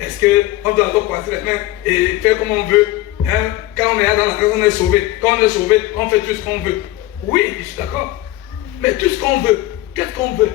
est-ce qu'on doit avoir croiser les mains et faire comme on veut, hein? Quand on est dans la grâce, on est sauvé. Quand on est sauvé, on fait tout ce qu'on veut. Oui, je suis d'accord. Mais tout ce qu'on veut, qu'est-ce qu'on veut?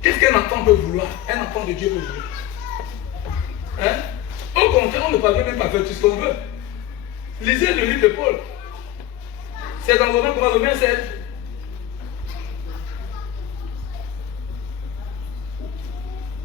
Qu'est-ce qu'un enfant peut vouloir? Un enfant de Dieu peut vouloir. Hein? Au contraire, on ne parvient même pas à faire tout ce qu'on veut. Lisez le livre de Paul. C'est dans Romains 7.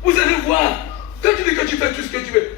Vous allez voir. Quand tu dis que tu fais tout ce que tu veux,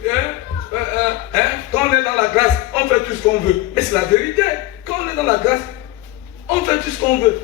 quand on est dans la grâce, on fait tout ce qu'on veut. Mais c'est la vérité. Quand on est dans la grâce, on fait tout ce qu'on veut.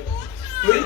Oui.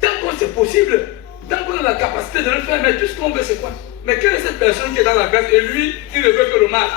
Tant que c'est possible, tant qu'on a la capacité de le faire, mais tout ce qu'on veut, c'est quoi? Mais quelle est cette personne qui est dans la grâce et lui, il ne veut que le mal?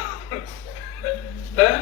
Hein?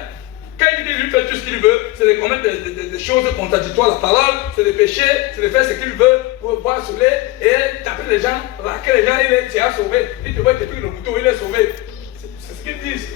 Quand il dit lui fait tout ce qu'il veut, c'est de commettre des choses contradictoires à la parole, c'est de pécher, c'est de faire ce qu'il veut pour pouvoir sauver et taper les gens, raquer les gens, il est sauvé. Il te voit te piquer le couteau, il est sauvé. C'est ce qu'ils disent.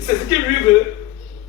C'est ce qu'il lui veut.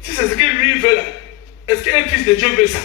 Si c'est ce qu'il lui veut là, est-ce qu'un fils de Dieu veut ça?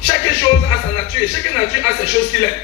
Chaque chose a sa nature et chaque nature a ses choses qu'il aime.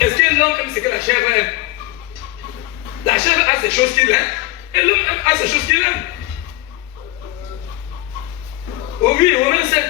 Est-ce qu'un homme aime ce que la chair aime? La chair a ses choses qu'il aime et l'homme a ses choses qu'il aime. Oh oui, Romains 7.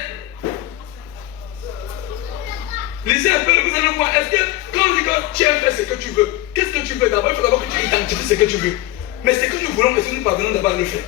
Lisez un peu, vous allez voir. Est-ce que quand on dit que tu aimes faire ce que tu veux, qu'est-ce que tu veux d'abord? Il faut d'abord que tu identifies ce que tu veux. Mais ce que nous voulons, que nous parvenons d'abord à le faire.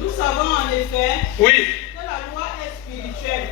Nous savons en effet oui. que la loi est spirituelle.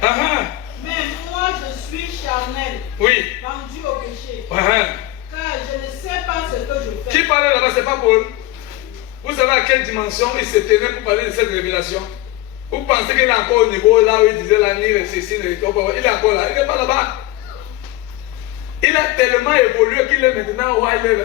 Mais moi je suis charnel, oui. vendu au péché. Car je ne sais pas ce que je fais. Qui parle là-bas, c'est pas Paul. Vous savez à quelle dimension il se tenait pour parler de cette révélation? Vous pensez qu'il est encore au niveau là où il disait la nuit, ceci, il est encore là, il n'est pas là-bas. Il a tellement évolué qu'il est maintenant où il est.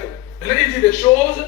Maintenant il dit des choses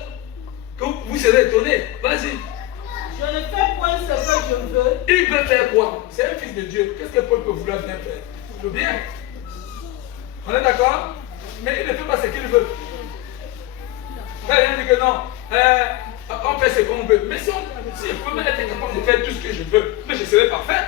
que vous serez étonnés. Vas-y. Je ne fais point ce que je veux. Il veut faire quoi? C'est un fils de Dieu. Qu'est-ce que Paul peut vouloir bien faire? Le bien. On est d'accord? Mais il ne fait pas ce qu'il veut. Il rien dit que non. On fait ce qu'on veut. Mais si je peux être capable de faire tout ce que je veux, mais je serai parfait.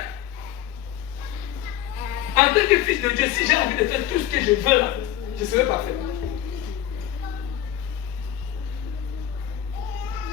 En tant que fils de Dieu, si j'ai envie de faire tout ce que je veux, là, je serai parfait.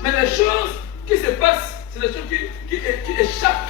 Mais les choses qui se passent, c'est des choses qui échappent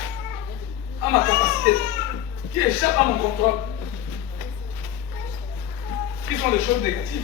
à ma capacité, qui échappent à mon contrôle, qui sont des choses négatives.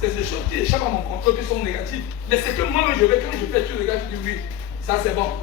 C'est des choses qui échappent à mon contrôle, qui sont négatives. Mais c'est que moi, je vais, quand je fais tout négatif, je dis oui, ça c'est bon.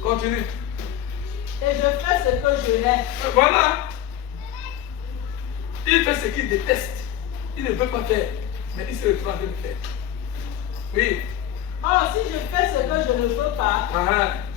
Continue. Et je fais ce que je hais. Voilà. Il fait ce qu'il déteste. Il ne veut pas faire, mais il se retrouve en train de faire. Oui. Or, si je fais ce que je ne veux pas,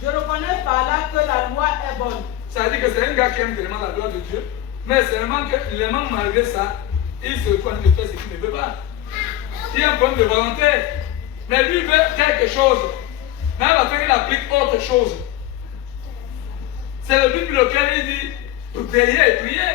je reconnais par là que la loi est bonne. Ça veut dire que c'est un gars qui aime tellement la loi de Dieu, mais seulement que malgré ça, il se retrouve en train de faire ce qu'il ne veut pas. Il y a un problème de volonté. Mais lui veut quelque chose. Mais à la fin, il applique autre chose. C'est le but pour lequel il dit veiller et prier.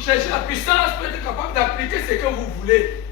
Chercher la puissance pour être capable d'appliquer ce que vous voulez.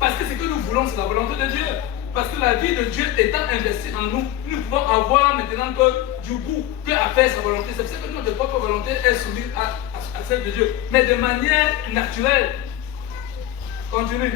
Parce que ce que nous voulons, c'est la volonté de Dieu. Parce que la vie de Dieu étant investie en nous, nous pouvons avoir maintenant que du goût à faire sa volonté. C'est pour ça que notre propre volonté est soumise à celle de Dieu. Mais de manière naturelle. Continue.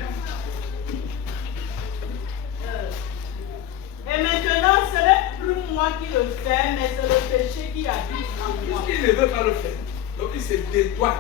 Et maintenant, ce n'est plus moi qui le fais, mais c'est le péché qui habite en moi. Il ne veut pas le faire. Donc il se dédouane.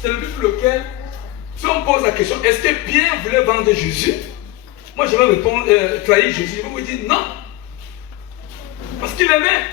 C'est le but pour lequel, si on pose la question, est-ce que Pierre voulait vendre Jésus? Moi je vais répondre, trahir Jésus. Vous me dites non. Parce qu'il aimait.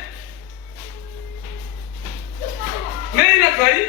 Mais il a trahi.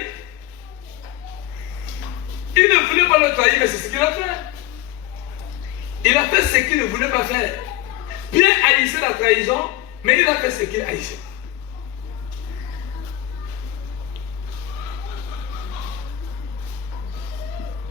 Il ne voulait pas le trahir, mais c'est ce qu'il a fait. Il a fait ce qu'il ne voulait pas faire. Pierre haïssait la trahison, mais il a fait ce qu'il haïssait.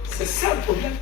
C'est ça le problème.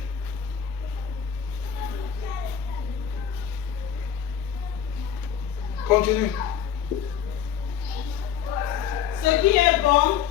Continue. Ce qui est bon,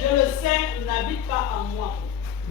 je le sais, n'habite pas en moi.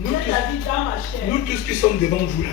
C'est-à-dire dans ma chair. Nous tous qui sommes devant vous là,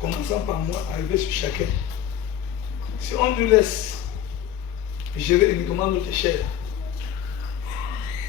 commençons par moi, arriver sur chacun. Si on nous laisse gérer uniquement notre chair,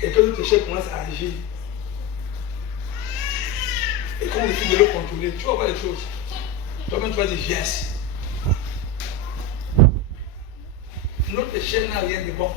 et que notre chair commence à agir, et qu'on décide de le contrôler, tu vas voir les choses. Toi-même tu vas dire yes. Notre chair n'a rien de bon.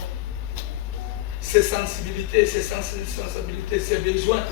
Ses sensibilités, ses sensibilités, ses besoins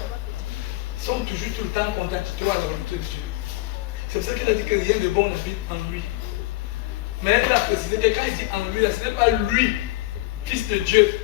sont toujours tout le temps contradictoires à la volonté de Dieu. C'est pour ça qu'il a dit que rien de bon n'habite en lui. Mais il a précisé que quand il dit en lui, là, ce n'est pas lui, fils de Dieu,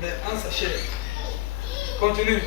mais en sa chair. Continue.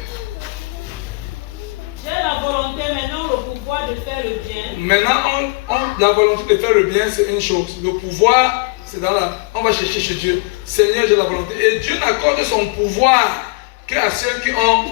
J'ai la volonté, maintenant le pouvoir de faire le bien. Maintenant, la volonté de faire le bien, c'est une chose. Le pouvoir, c'est dans la... On va chercher chez Dieu. Seigneur, j'ai la volonté. Et Dieu n'accorde son pouvoir qu'à ceux qui ont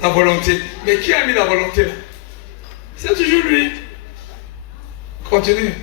la volonté. Mais qui a mis la volonté là? C'est toujours lui. Continue.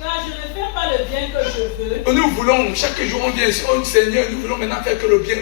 Car je ne fais pas le bien que je veux. Nous voulons, chaque jour on vient ici, on dit Seigneur, nous voulons maintenant faire que le bien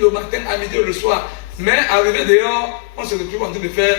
le matin, à midi, le soir. Mais arrivé dehors, on se retrouve en train de faire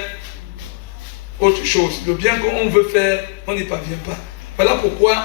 autre chose. Le bien qu'on veut faire, on n'y parvient pas. Voilà pourquoi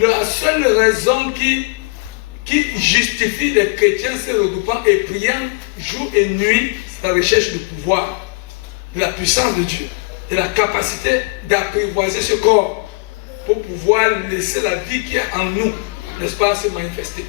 la seule raison qui justifie les chrétiens se regroupant et priant jour et nuit, c'est la recherche du pouvoir, de la puissance de Dieu, de la capacité d'apprivoiser ce corps pour pouvoir laisser la vie qui est en nous, n'est-ce pas, se manifester.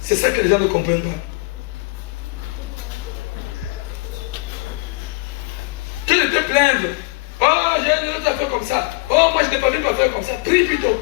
C'est ça que les gens ne comprennent pas. Que ne te plaindre. Oh, j'ai une autre fait comme ça. Oh, moi je n'ai pas vu pas faire comme ça. Prie plutôt.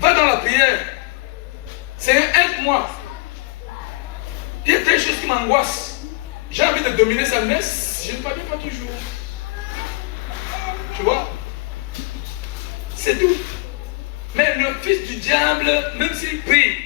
Va dans la prière. Seigneur, aide-moi. Il y a des choses qui m'angoissent. J'ai envie de dominer sa messe, je ne parviens pas toujours. Tu vois? C'est tout. Mais le fils du diable, même s'il prie,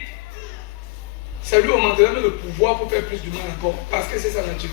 ça lui augmentera le pouvoir pour faire plus du mal encore. Parce que c'est sa nature.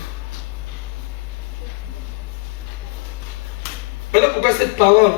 Voilà pourquoi cette parole,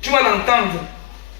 tu vas l'entendre.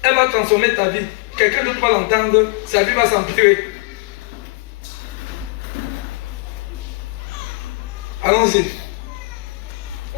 Elle va transformer ta vie. Quelqu'un d'autre va l'entendre, sa vie va s'empirer. Allons-y. Et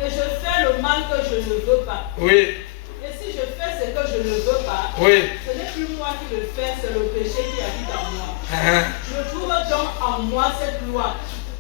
je fais le mal que je ne veux pas. Oui. Et si je fais ce que je ne veux pas, Oui. ce n'est plus moi qui le fais, c'est le péché qui habite en moi. Uh-huh. Je trouve donc en moi cette loi.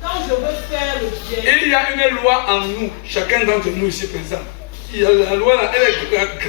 Quand je veux faire le bien. Il y a une loi en nous, chacun d'entre nous ici présent. Il y a la loi là, elle est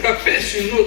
graffée sur nous.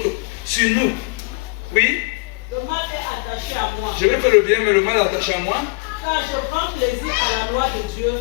Oui. Le mal est attaché à moi. Je vais faire le bien, mais le mal est attaché à moi. Car je prends plaisir à la loi de Dieu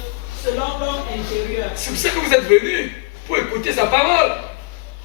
selon l'homme intérieur. C'est pour ça que vous êtes venus, pour écouter sa parole,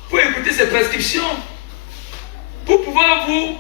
pour écouter ses prescriptions, pour pouvoir vous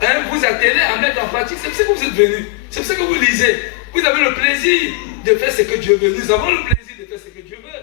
atteler à mettre en pratique. C'est pour ça que vous êtes venus. C'est pour ça que vous lisez. Vous avez le plaisir de faire ce que Dieu veut. Nous avons le plaisir de faire ce que Dieu veut.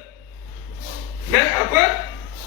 Mais après,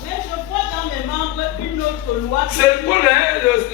mais je vois dans mes membres une autre loi. C'est Paul,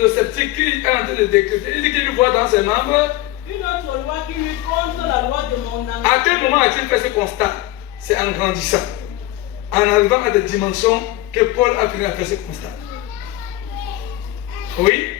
le sceptique, qui est en train de décréter. Il dit qu'il voit dans ses membres une autre loi qui lui contre la loi de mon âme. À quel moment a-t-il fait ce constat? C'est en grandissant, en arrivant à des dimensions que Paul a fini à faire ce constat. Oui?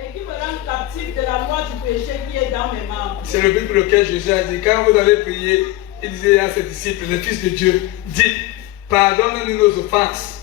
Et qui me rend captif de la loi du péché qui est dans mes membres. C'est le but pour lequel Jésus a dit, quand vous allez prier, il disait à ses disciples, les fils de Dieu, dites, pardonne-nous nos offenses.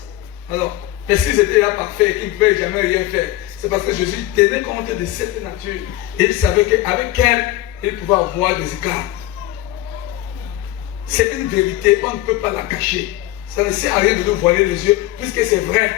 Alors, mais s'ils étaient là parfaits et qu'ils ne pouvaient jamais rien faire, c'est parce que Jésus tenait compte de cette nature. Et il savait qu'avec elle, il pouvait avoir des écarts. C'est une vérité, on ne peut pas la cacher. Ça ne sert à rien de nous voiler les yeux, puisque c'est vrai.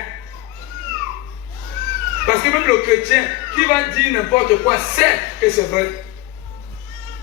Parce que même le chrétien qui va dire n'importe quoi sait que c'est vrai.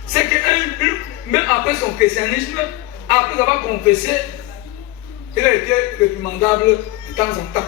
C'est que même après son christianisme, après avoir confessé, il a été réprimandable de temps en temps.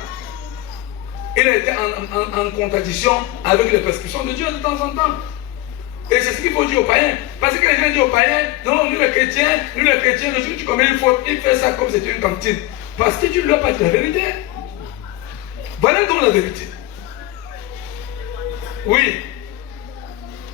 Il a été en contradiction avec les prescriptions de Dieu de temps en temps. Et c'est ce qu'il faut dire aux païens. Parce que les gens disent aux païens, non, nous les chrétiens, le jour où tu commets une faute, il fait ça comme si c'était une cantine. Parce que tu ne leur as pas dit la vérité. Voilà donc la vérité. Oui.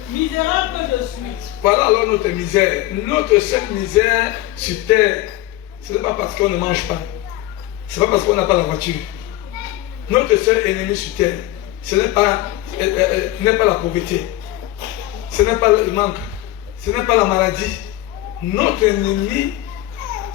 Misérable que je suis. Voilà alors notre misère. Notre seule misère sur terre, ce n'est pas parce qu'on ne mange pas. Ce n'est pas parce qu'on n'a pas la voiture. Notre seul ennemi sur terre, ce n'est pas la pauvreté. Ce n'est pas le manque. Ce n'est pas la maladie. Notre ennemi,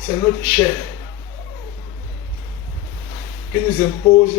c'est notre chair. Qui nous impose,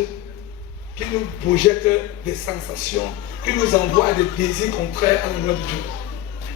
qui nous projette des sensations, qui nous envoie des désirs contraires à l'endroit de Dieu.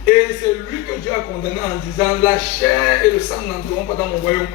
Et c'est lui que Dieu a condamné en disant, la chair et le sang n'entreront pas dans mon royaume.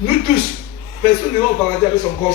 Nous tous, personne n'ira au paradis avec son corps.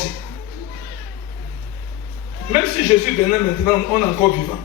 Même si Jésus venait maintenant, on est encore vivant.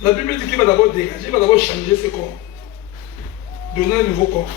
La Bible dit qu'il va d'abord dégager, il va d'abord changer ce corps. Donner un nouveau corps.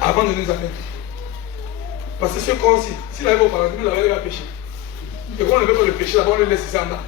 Avant de nous amener. Parce que ce corps-ci, s'il arrive au paradis, il va pécher. Et quand on ne veut pas le pécher, d'abord on le laisse ici en bas.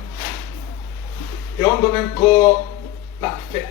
Et on donne un corps parfait.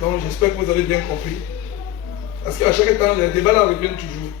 Donc j'espère que vous avez bien compris. Parce qu'à chaque temps, les débats là reviennent toujours.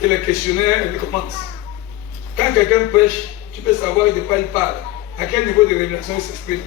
Et les questionnaires, ils commencent. Quand quelqu'un prêche, tu peux savoir de quoi il parle, à quel niveau de révélation il s'exprime.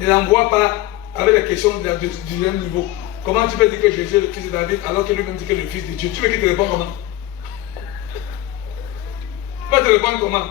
Il n'envoie pas avec les questions du deuxième niveau. Comment tu peux dire que Jésus est le fils de David alors que lui-même dit que est le fils de Dieu? Tu veux qu'il te réponde comment? Il va te répondre comment?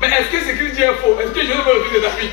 Mais est-ce que ce qu'il dit est faux? Est-ce que Jésus est le fils de David?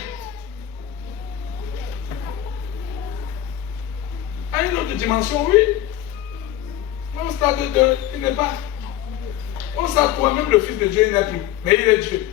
À une autre dimension, oui. Mais au stade 2, il n'est pas. Au stade 3, même le fils de Dieu, il n'est plus. Mais il est Dieu.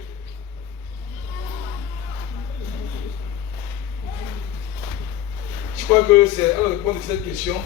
Je crois que c'est à répondre à cette question.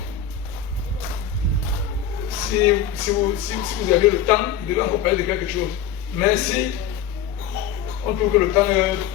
Si vous avez le temps, vous devez encore parler de quelque chose. Mais si on trouve que le temps,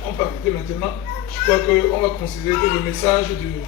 on peut arrêter maintenant, je crois qu'on va considérer que le message que Dieu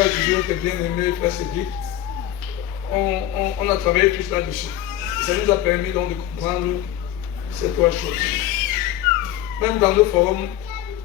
a dit notre bien-aimé Frère Cédric, on a travaillé tout cela dessus. Et ça nous a permis donc de comprendre ces trois choses. Même dans nos forums,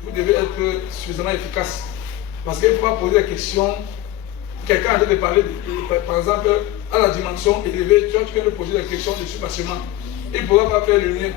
vous devez être suffisamment efficace. Parce qu'il ne faut pas poser la question. Quelqu'un a de parler, par exemple, à la dimension élevée, tu viens de poser la question dessus facilement. Il ne pourra pas faire le lien.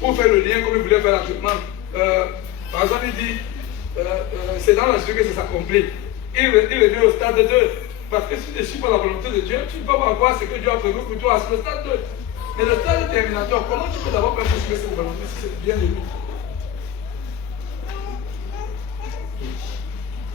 Pour faire le lien comme il voulait faire actuellement, par exemple, il dit, c'est dans la suite que ça s'accomplit. Il revient au stade 2. Parce que si tu ne suis pas la volonté de Dieu, tu ne peux pas voir ce que Dieu a prévu pour toi. C'est le stade 2. Mais le stade terminateur, comment tu peux d'abord faire ce que c'est la volonté si c'est bien de lui?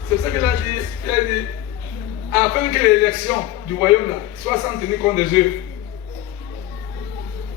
C'est pour ça que là, il a dit, afin que l'élection du royaume là, soit sans tenir compte des œuvres.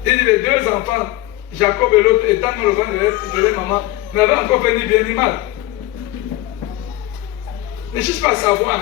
Il dit, les deux enfants, Jacob et l'autre, étant dans le ventre de leur maman, n'avaient encore fait ni bien ni mal. Ne cherche pas à savoir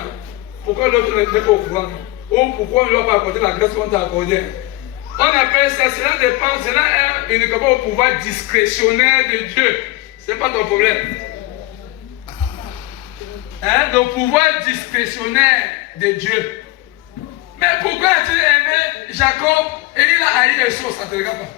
pourquoi l'autre n'est pas au courant, ou pourquoi on ne lui a pas accordé la grâce qu'on t'a accordée. On appelle ça, cela dépend, cela est uniquement au pouvoir discrétionnaire de Dieu. Ce n'est pas ton problème. Hein, le pouvoir discrétionnaire de Dieu. Mais pourquoi as-tu aimé Jacob et il a haï les choses? Ça ne te regarde pas.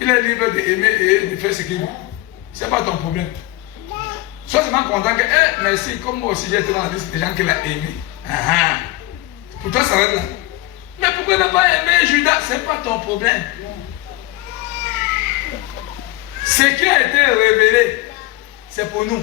Il est libre d'aimer et de faire ce qu'il veut. Ce n'est pas ton problème. Sois seulement content que, merci, comme moi aussi j'ai été dans la liste des gens qui l'ont aimé. Pour toi, ça reste là. Mais pourquoi n'a pas aimé Judas? Ce n'est pas ton problème. Ce qui a été révélé, c'est pour nous.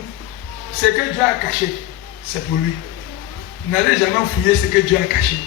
Ce que Dieu a caché, c'est pour lui. N'allez jamais fouiller ce que Dieu a caché.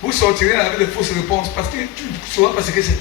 Vous sortirez avec de fausses réponses parce que tu ne sauras pas ce que c'est.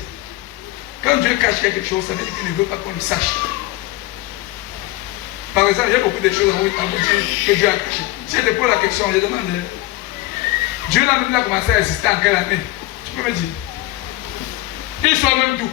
Quand Dieu cache quelque chose, ça veut dire qu'il ne veut pas qu'on le sache. Par exemple, il y a beaucoup de choses en vous que Dieu a cachées. Si je te pose la question, je demande, Dieu n'a même pas commencé à exister en quelle année? Tu peux me dire? Il soit même tout.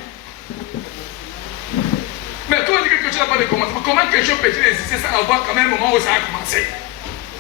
Mais toi, on dit que quelque chose n'a pas de commencement. Comment quelque chose peut-il exister sans avoir quand même un moment où ça a commencé?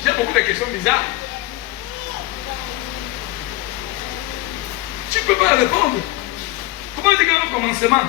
J'ai beaucoup de questions bizarres. Tu ne peux pas répondre. Comment dire qu'il y a un commencement?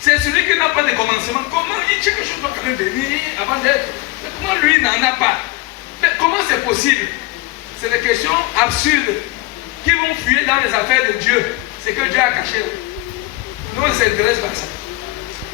C'est celui qui n'a pas de commencement. Comment quelque chose doit quand même venir avant d'être? Mais comment lui n'en a pas? Mais comment c'est possible? C'est des questions absurdes qui vont fuir dans les affaires de Dieu. C'est que Dieu a caché. Nous, on ne s'intéresse pas à ça.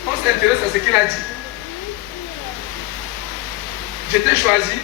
On s'intéresse à ce qu'il a dit. Je t'ai choisi.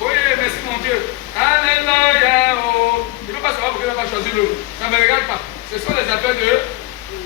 Oui, merci mon Dieu. Alléluia. Oh. Il ne faut pas savoir pourquoi il n'a pas choisi l'autre. Ça ne me regarde pas. Ce sont les affaires de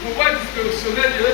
pouvoir discrétionnaire de.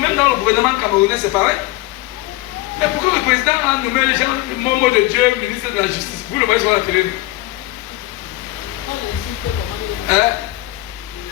Même dans le gouvernement camerounais, c'est pareil. Mais pourquoi le président a nommé les gens, le mot de Dieu, ministre de la Justice? Vous le voyez sur la télé.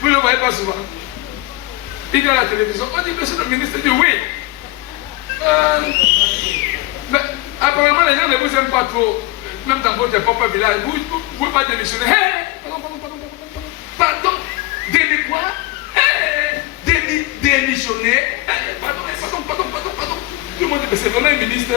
Vous ne le voyez pas souvent. Il vient à la télévision, on dit que c'est le ministre dit oui. Mais apparemment, les gens ne vous aiment pas trop. Même dans votre propre village, vous ne pouvez pas démissionner. Pardon, démissionner quoi? Démissionner. Pardon. Tout le monde dit que c'est vraiment un ministre.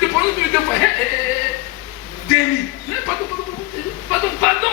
Le problème de deux fois. Pardon.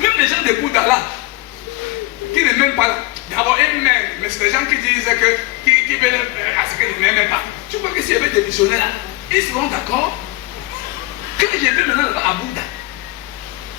Même les gens de Boudala, qui ne m'aiment pas là. D'abord, ils m'aiment. Mais c'est les gens qui disent que, qui veulent à ce qu'ils ne m'aiment pas. Tu crois que s'il y avait des missionnaires là, ils seront d'accord? Quand j'ai vu maintenant à Bouddha,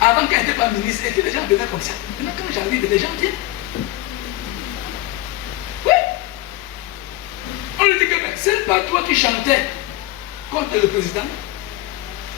avant qu'elle n'était pas ministre, et que les gens venaient comme ça. Maintenant, quand j'arrive, les gens viennent. Oui. On lui dit que c'est pas toi qui chantais contre le président.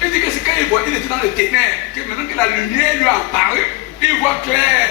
Il dit que c'est quand il voit, il était dans les ténèbres, que maintenant que la lumière lui a apparu, il voit clair.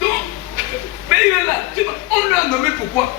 Donc, mais il est là. On lui a nommé pourquoi?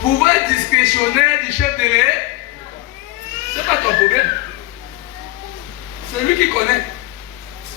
Pouvoir discrétionnaire du chef de l'État. C'est pas ton problème. C'est lui qui connaît.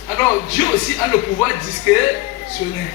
Alors Dieu aussi a le pouvoir discrétionnaire.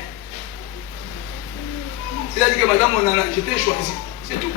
Il a dit que madame Onana, je t'ai choisi. C'est tout.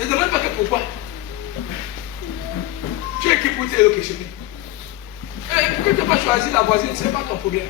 Ne demande pas que pourquoi. Tu es qui pour te questionner? Pourquoi tu n'as pas choisi la voisine? Ce n'est pas ton problème.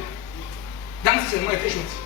Dans ce seulement été choisi.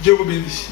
Dieu vous bénisse.